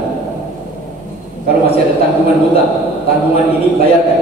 Kalau masih ada tanggungan utang, tanggungan ini bayarkan.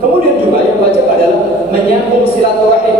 Kemudian juga yang wajib adalah menyambung silaturahim,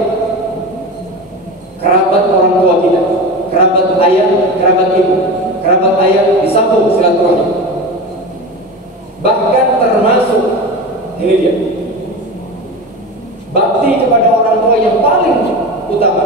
kerabat orang tua kita, kerabat ayah, kerabat ibu, kerabat ayah disambung silaturahim. Bahkan termasuk ini dia, bakti kepada orang tua yang paling utama,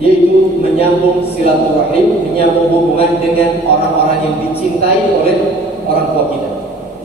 yaitu menyambung silaturahim, menyambung hubungan dengan orang-orang yang dicintai oleh orang tua kita.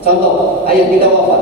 Contoh, ayah kita wafat,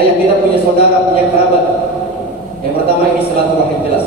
ayah kita punya saudara, punya kerabat. Yang pertama ini silaturahim jelas.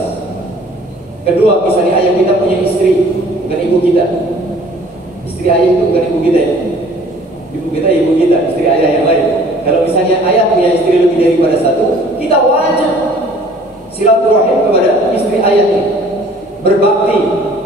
Kedua, misalnya ayah kita punya istri, bukan ibu kita. Istri ayah itu bukan ibu kita ya. Ibu kita, ibu kita, istri ayah yang lain. Kalau misalnya ayah punya istri lebih daripada satu, kita wajib silaturahim kepada istri ayahnya, berbakti,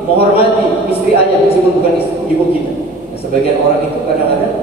menghormati istri ayah meskipun bukan ibu kita. Nah, sebagian orang itu kadang-kadang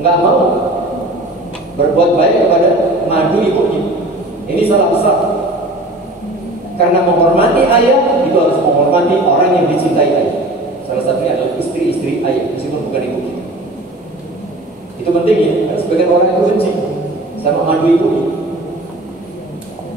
nggak mau berbuat baik kepada madu ibunya. Ini salah besar. Karena menghormati ayah itu harus menghormati orang yang dicintai ayah. Salah satunya adalah istri-istri ayah meskipun bukan ibu kita. Itu penting ya, karena sebagian orang itu benci sama madu ibunya.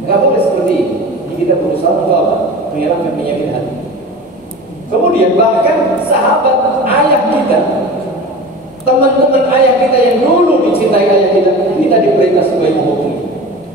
Nggak boleh seperti itu. Jadi kita berusaha untuk apa? Menghilangkan penyakit hati. Kemudian bahkan sahabat ayah kita, teman-teman ayah kita yang dulu dicintai ayah kita, kita diperintah supaya menghubungi.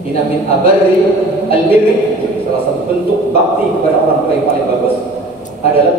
Inna min abarri al-birri, salah satu bentuk bakti kepada orang tua yang paling bagus adalah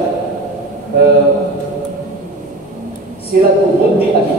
silatul wuddi abi,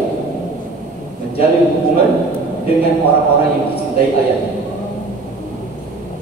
menjalin hubungan dengan orang-orang yang dicintai ayahnya.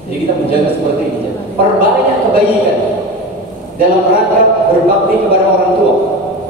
Jadi kita menjaga seperti ini. Perbanyak kebaikan dalam rangka berbakti kepada orang tua.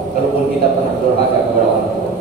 Kalaupun kita pernah durhaka kepada orang tua,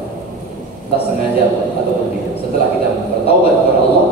tak sengaja ataupun tidak. Setelah kita bertaubat kepada Allah,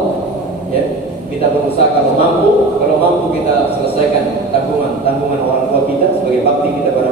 ya, kita berusaha kalau mampu kita selesaikan tanggungan orang tua kita sebagai bakti kita kepada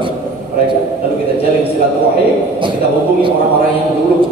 mereka. Lalu kita jalin silaturahim, kita hubungi orang-orang yang dulu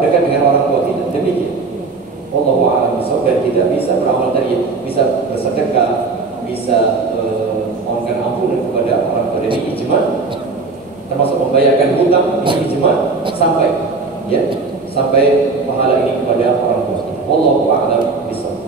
dekat dengan orang tua kita. Demikian. Wallahu a'lam bishawab. Dan kita bisa beramal tadi, bisa bersedekah, bisa mohonkan ampunan kepada orang tua. Jadi ijma, termasuk membayarkan hutang, ini ijma sampai pahala ini kepada orang tua. Wallahu a'lam bishawab.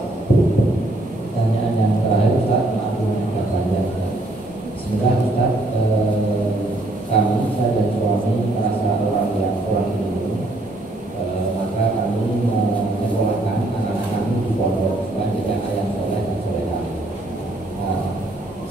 Pertanyaan yang terakhir Ustaz, maaf yang agak panjang. Bismillah Ustaz, saya dan suami merasa orang ini, maka kami menyekolahkan anak-anak kami di pondok supaya menjadi anak yang soleh dan soleha.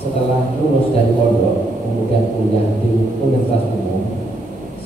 Setelah lulus dari pondok, kemudian kuliah di universitas umum,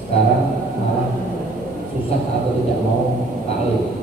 sekarang malah susah atau tidak mau taklim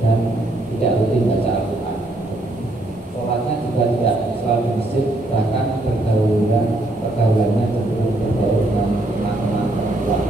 dan tidak rutin baca Al-Quran. Sholatnya juga tidak selalu di masjid, bahkan pergaulannya cenderung bergaul dengan teman-teman perempuan.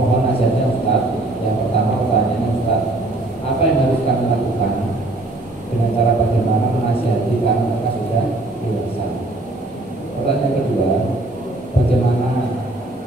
Mohon nasihatnya Ustaz. Yang pertama pertanyaannya Ustaz, apa yang harus kami lakukan dengan cara bagaimana menasihati karena mereka sudah dewasa? Pertanyaan kedua, bagaimana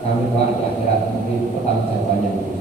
kami kelak di akhirat, mungkin pertanyaan jawabannya itu.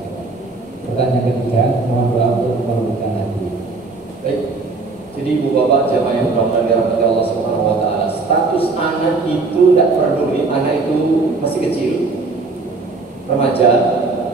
Pertanyaan ketiga, mohon doa untuk memberikan hati. Baik. Jadi ibu bapak jamaah yang mudah-mudahan dirahmati Allah Subhanahu wa taala, status anak itu tidak peduli anak itu masih kecil, remaja,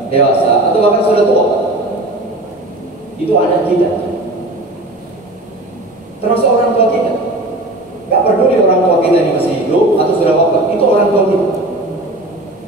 dewasa, atau bahkan sudah tua. Itu anak kita. Termasuk orang tua kita. Gak peduli orang tua kita ini masih hidup atau sudah wafat, itu orang tua kita.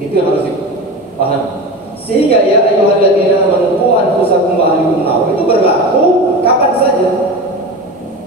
Itu yang harus dipahami. Sehingga ya ayyuhalladzina amanu qu anfusakum wa ahlikum nar itu berlaku kapan saja.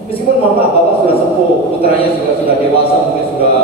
Meskipun mama bapak sudah sepuh, putranya sudah dewasa, mungkin sudah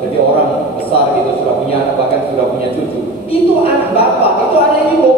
jadi orang besar gitu, sudah punya anak, bahkan sudah punya cucu. Itu anak bapak, itu anak ibu.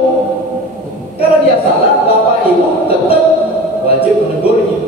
Kalau dia salah, bapak ibu tetap wajib menegurnya.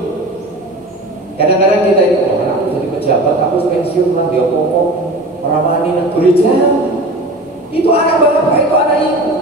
Kadang-kadang kita itu, anakku jadi pejabat, aku pensiun lah, dia pokok merawani gereja. Itu anak bapak, itu anak ibu.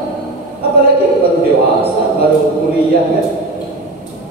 Apalagi baru dewasa, baru kuliah kan.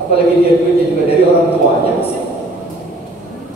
Apalagi dia duitnya juga dari orang tuanya sih.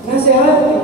Nasihati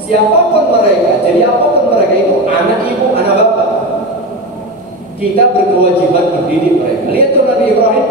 siapapun mereka, jadi apapun mereka itu, anak ibu, anak bapak, kita berkewajiban mendidik mereka. Lihat tuh Nabi Ibrahim,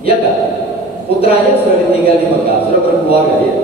ya kan? Putranya sudah ditinggal di Mekah, sudah berkeluarga dia.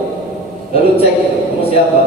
Lalu cek itu, kamu siapa?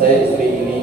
Saya istri ini.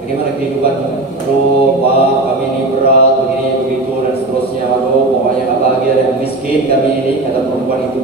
Bagaimana kehidupanmu? Aduh Pak, kami ini berat, begini begitu dan seterusnya. Aduh, pokoknya nggak bahagia dan miskin kami ini, kata perempuan itu.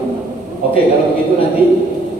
Oke, kalau begitu nanti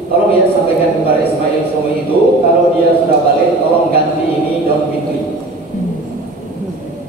tolong ya sampaikan kepada Ismail suami itu, kalau dia sudah balik, tolong ganti ini daun pintu ini.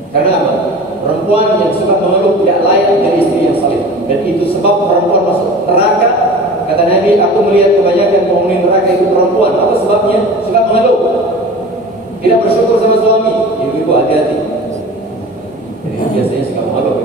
Karena apa? Perempuan yang suka mengeluh tidak layak dari istri yang saleh. Dan itu sebab perempuan masuk neraka. Kata Nabi, aku melihat kebanyakan penghuni neraka itu perempuan. Apa sebabnya? Suka mengeluh, tidak bersyukur sama suami. Ibu-ibu hati-hati. Jadi biasanya suka mengeluh.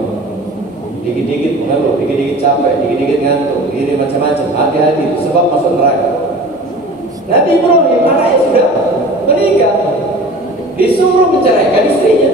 Dikit-dikit mengeluh, dikit-dikit capek, dikit-dikit ngantuk, dikit-dikit macam-macam. Hati-hati, itu sebab masuk neraka. Nabi Ibrahim, anaknya sudah menikah, disuruh menceraikan istrinya.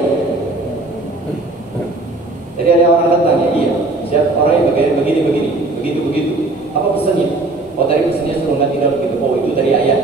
Jadi ada orang datang, ya iya, siapa orang yang begini, begitu. Apa pesannya? Oh tadi pesannya suruh ganti daun gitu. Oh itu dari ayah.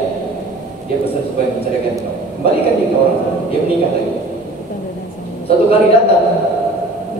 Dia pesan supaya menceraikan kamu. Kembalikan dia ke orang tua. Dia menikah lagi. Satu kali datang,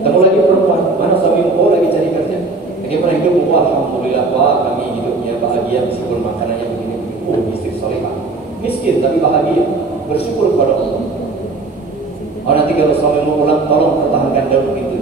ketemu lagi perempuan. Mana suamimu? Oh lagi cari kerja. Bagaimana hidup? Oh alhamdulillah Pak, kami hidupnya bahagia meskipun makanannya begini. Oh istri solehah. Miskin tapi bahagia. Bersyukur kepada Allah. Oh nanti kalau suamimu pulang, tolong pertahankan daun itu.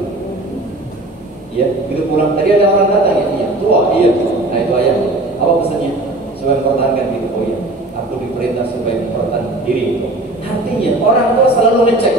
Ya, itu pulang. Tadi ada orang datang ya, iya. Tua, iya. Nah itu ayah. Apa pesannya? Supaya mempertahankan diri. Oh iya, aku diperintah supaya mempertahankan diri. Artinya orang tua selalu ngecek.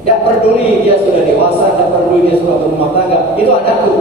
Tidak peduli dia sudah dewasa, tidak peduli dia sudah berumah tangga. Itu anakku.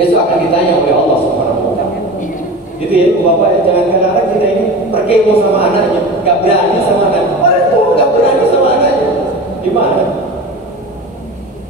Besok akan ditanya oleh Allah Subhanahu wa Ta'ala. Gitu ya, Ibu Bapak, jangan kadang-kadang kita ini perkemo sama anaknya, nggak berani sama anaknya. Orang tua nggak berani sama anaknya. Gimana?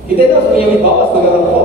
Kita itu harus punya wibawa sebagai orang tua.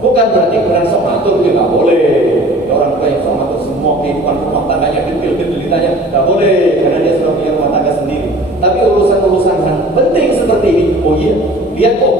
Bukan berarti kalian sok ngatur itu nggak boleh. Ya, orang tua yang sok ngatur semua kehidupan rumah tangganya, detail-detailnya nggak boleh, karena dia sudah punya rumah tangga sendiri. Tapi urusan-urusan yang penting seperti ini, oh iya, lihat kok,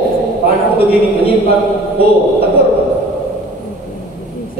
anak begini menyimpang, oh tegur.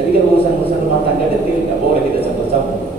Tapi kan urusan-urusan rumah tangga detail nggak boleh kita campur-campur.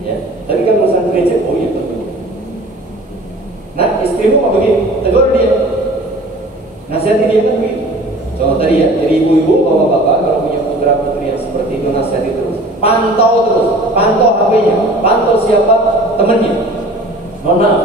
Ya, tapi kan urusan gereja, oh iya betul. Nah, istrimu apa begini, tegur dia. Nasihati dia kan begini. Contoh tadi ya, jadi ibu-ibu, bapak-bapak kalau punya putra-putri yang seperti itu nasihati terus. Pantau HP-nya, pantau siapa temannya. Mohon maaf,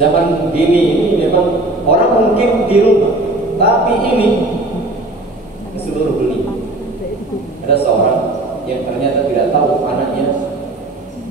zaman ini memang orang mungkin di rumah, tapi ini di seluruh dunia. Ada seorang yang ternyata tidak tahu anaknya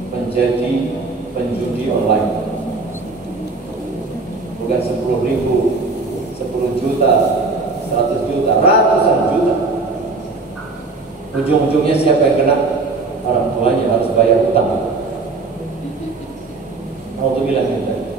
menjadi penjudi online. Bukan 10.000, 10 juta, 100 juta, ratusan juta. Ujung-ujungnya siapa yang kena? Orang tuanya harus bayar hutang. Naudzubillah min dzalik.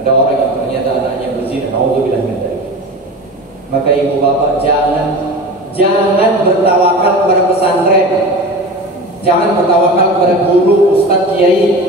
Ada orang yang ternyata anaknya berzina, naudzubillah min dzalik. Maka ibu bapak jangan bertawakal kepada pesantren. Jangan bertawakal kepada guru, ustaz, kiai.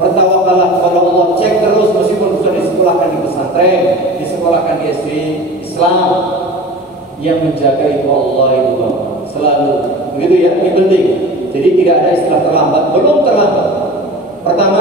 Bertawakallah kepada Allah. Cek terus meskipun sudah disekolahkan di pesantren, disekolahkan di SD Islam, yang menjaga itu Allah itu Bapak. Selalu begitu ya, ini penting. Jadi tidak ada istilah terlambat, belum terlambat. Pertama,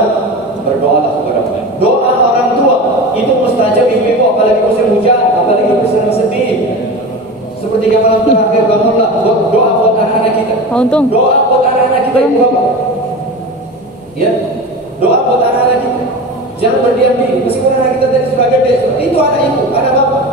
berdoalah kepada Allah. Doa orang tua itu mustajab ibu-ibu, apalagi musim hujan, apalagi musim sedih. Seperti yang malam terakhir, bangunlah doa buat anak-anak kita. Doa buat anak-anak kita ibu bapak. Ya, doa buat anak-anak kita. Jangan berdiam diri. Meskipun anak kita tadi sudah gede, itu anak ibu, anak bapak.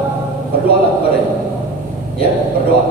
Berdoalah kepadanya. Ya, berdoa.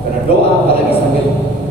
Karena doa apalagi sambil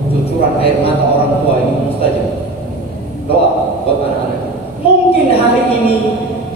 cucuran air mata orang tua ini mustajab. Doa buat anak-anak. Mungkin hari ini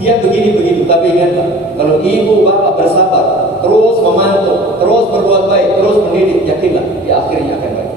dia begini-begitu, tapi ingatlah, kalau ibu bapak bersabar, terus memantau, terus berbuat baik, terus mendidik, yakinlah di akhirnya akan baik.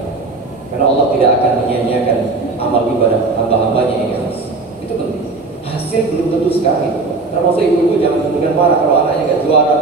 Karena Allah tidak akan menyia-nyiakan amal ibadah hamba-hambanya yang ikhlas. Itu penting. Hasil belum tentu sekali. Termasuk ibu-ibu jangan kemudian marah kalau anaknya gak juara.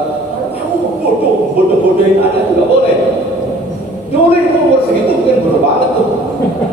Kamu bodoh-bodohin anak juga boleh. Dulu itu umur segitu kan bodoh banget tuh.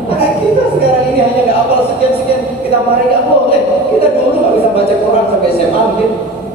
Anak kita sekarang ini hanya gak hafal sekian-sekian, kita marah gak boleh. Kita dulu gak bisa baca Quran sampai SMA mungkin.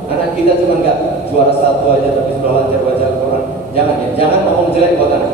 Anak kita cuma gak juara 1 aja tapi sudah lancar baca Quran. Jangan ya, jangan ngomong jelek buat anak.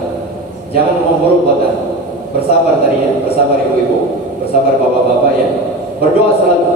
Jangan ngomong buruk buat anak. Bersabar tadi ya, bersabar ibu-ibu, bersabar bapak-bapak ya. Berdoa selalu.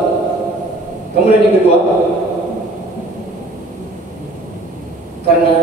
Kemudian yang kedua, karena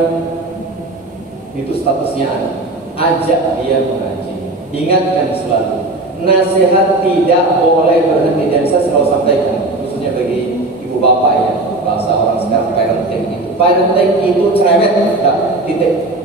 itu statusnya anak, ajak dia mengaji. Ingatkan selalu, nasihat tidak boleh berhenti. Dan saya selalu sampaikan, khususnya bagi ibu bapak ya, bahasa orang sekarang parenting itu. Parenting itu cerewet, enggak, titik.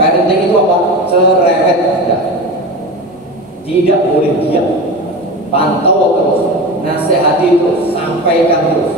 Parenting itu apa? Cerewet, enggak. Tidak boleh diam. Pantau terus, nasihati terus, sampaikan terus,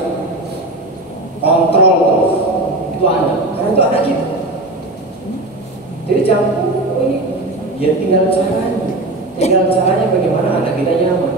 kontrol terus. Itu anak, karena itu anak kita. Jadi jangan, oh ini ya tinggal caranya bagaimana anak kita nyaman.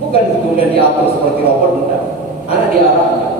Bukan kemudian diatur seperti robot, enggak. Anak diarahkan,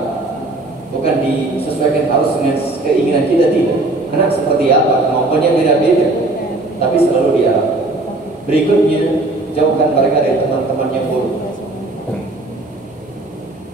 bukan disesuaikan harus dengan keinginan kita, tidak. Anak seperti apa, kemampuannya beda-beda, tapi selalu diarahkan. Berikutnya, jauhkan mereka dari teman-teman yang buruk.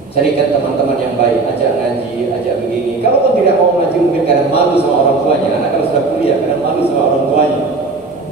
Carikan teman-teman yang baik, ajak ngaji, ajak begini. Kalau pun tidak mau ngaji mungkin karena malu sama orang tuanya. Anak kalau sudah kuliah karena malu sama orang tuanya.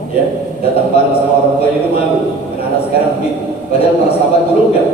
Ya, datang bareng sama orang tuanya itu malu. Karena anak sekarang begitu. Padahal para sahabat dulu enggak.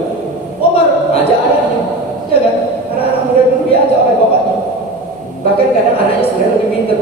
Omar ajak anaknya, ya kan? Karena anak muda dulu diajak oleh bapaknya. Bahkan kadang anaknya sebenarnya lebih pintar,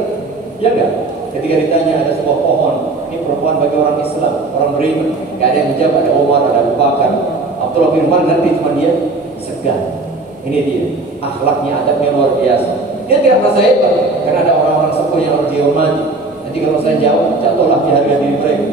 ya enggak? Ketika ditanya ada sebuah pohon, ini perempuan bagi orang Islam, orang beriman. Gak ada yang menjawab, ada Omar, ada Abu Bakar, Abdullah bin Umar, nanti cuma dia segan. Ini dia, akhlaknya, adabnya luar biasa. Dia tidak merasa hebat, karena ada orang-orang sepuh yang harus dihormati. Nanti kalau saya jawab, jatuhlah di harga diri mereka.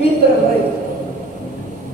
Pintar mereka.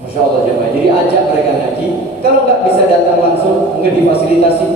Masya Allah jemaah. Jadi ajak mereka ngaji. Kalau nggak bisa datang langsung, mungkin difasilitasi.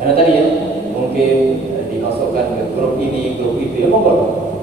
Karena tadi ya, mungkin dimasukkan ke grup ini, grup itu. Ya monggo.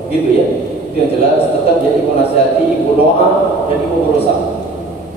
gitu ya. Itu yang jelas. Tetap jadi ibu nasihati, ibu doa, dan ibu berusaha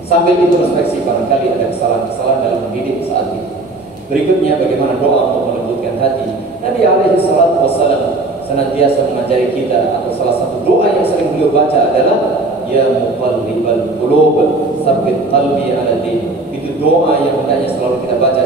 sambil introspeksi barangkali ada kesalahan-kesalahan dalam mendidik saat itu. Berikutnya bagaimana doa untuk melembutkan hati. Nabi alaihi salatu wassalam senantiasa mengajari kita, atau salah satu doa yang sering beliau baca adalah ya muqallibal qulub tsabbit qalbi ala din. Itu doa yang hendaknya selalu kita baca.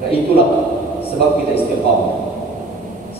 Nah itulah sebab kita istiqamah.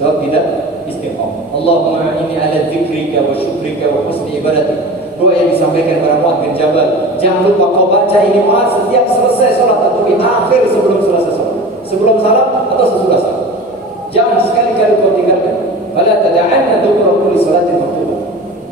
Sebab kita istiqamah. Allahumma inni ala dzikrika wa syukrika wa husni ibadatik. Doa yang disampaikan pada Mu'adz bin Jabal. Jangan lupa kau baca ini Mu'adz setiap selesai sholat atau di akhir sebelum selesai sholat, sebelum salam atau sesudah salam. Jangan sekali-kali kau tinggalkan. Fala tada'anna dubura kulli salatin maktubah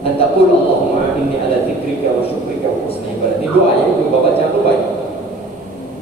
an taqul Allahumma inni ala dzikrika wa syukrika wa husni ibadatik. Ini doa yang ibu bapak jangan lupa.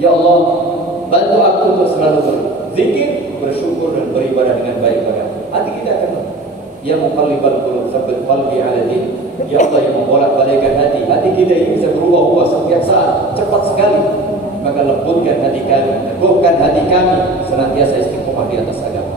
Ya Allah, bantu aku untuk selalu berzikir, bersyukur dan beribadah dengan baik padamu. Hati kita akan ya muqallibal qulub tsabbit qalbi ala din. Ya Allah yang membolak-balikkan hati. Hati kita ini bisa berubah-ubah setiap saat, cepat sekali. Maka lembutkan hati kami, teguhkan hati kami, senantiasa istiqomah di atas agama.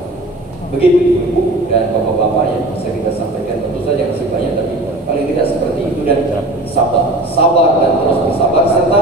Begitu ibu dan bapak-bapak yang bisa kita sampaikan. Tentu saja masih banyak, tapi paling tidak seperti itu. Dan sabar dan terus bersabar, serta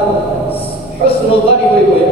husnul dzan ibu ya,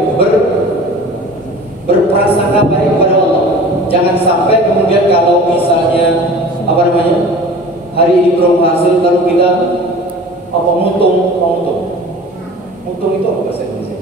berprasangka baik kepada Allah. Jangan sampai kemudian kalau misalnya hari ini belum hasil, lalu kita mutung itu apa bahasa Indonesia?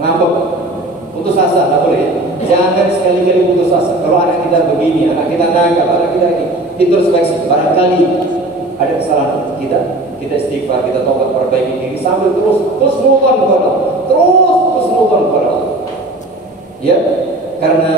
Ngambek, putus asa, tak boleh. Jangan sekali-kali putus asa. Kalau anak kita begini, anak kita nakal, anak kita ini, introspeksi. Barangkali ada kesalahan kita istighfar, kita tobat, perbaiki diri sambil terus nuton kepada Allah, terus nuton kepada Allah. Ya, karena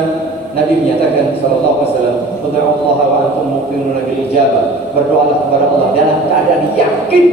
Nabi menyatakan sallallahu alaihi wasallam, "Ud'ullaha wa antum muqinuna bil ijabah." Berdoalah kepada Allah dalam keadaan yakin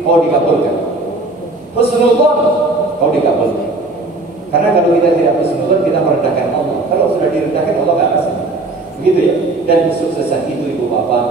kau dikabulkan. Husnul dzan kau dikabulkan. Karena kalau kita tidak husnul dzan, kita merendahkan Allah. Kalau sudah direndahkan, Allah enggak kasih. Begitu ya. Dan kesuksesan itu ibu bapak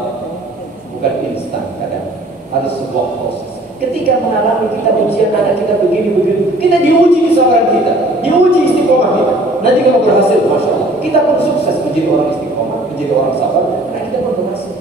bukan instan, kadang harus sebuah proses. Ketika mengalami kita ujian anak kita begini, kita diuji kesabaran kita, diuji istiqomah kita. Nanti kalau berhasil, masya Allah, kita pun sukses menjadi orang istiqomah, menjadi orang sabar, karena kita pun berhasil.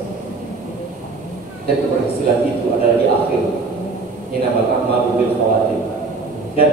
Dan keberhasilan itu adalah di akhir. Innamal a'malu bil khawatim. Dan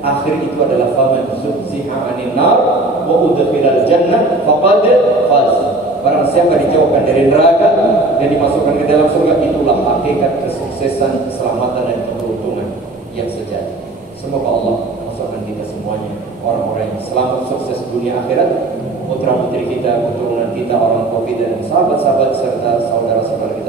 akhir itu adalah faman zuhziha 'anil nar wa udkhilal jannah faqad faz. Barang siapa dijauhkan dari neraka dan dimasukkan ke dalam surga, itulah hakikat kesuksesan, keselamatan dan keberuntungan yang sejati. Semoga Allah masukkan kita semuanya orang-orang yang selamat, sukses dunia akhirat, putra putri kita, keturunan kita, orang tua kita, dan sahabat-sahabat serta saudara-saudara kita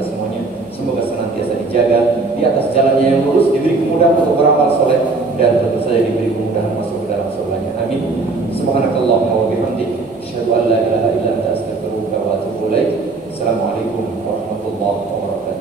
semuanya. Semoga senantiasa dijaga di atas jalannya yang lurus, diberi kemudahan untuk beramal soleh, dan tentu saja diberi kemudahan masuk ke dalam surganya. Amin. Subhanakallahumma wa bihamdik, asyhadu an la ilaha illa anta, astaghfiruka wa atubu ilaik. Assalamualaikum warahmatullahi wabarakatuh.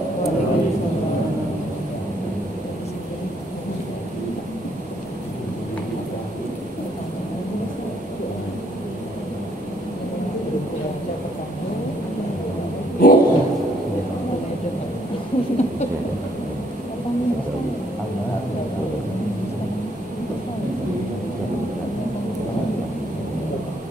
Allah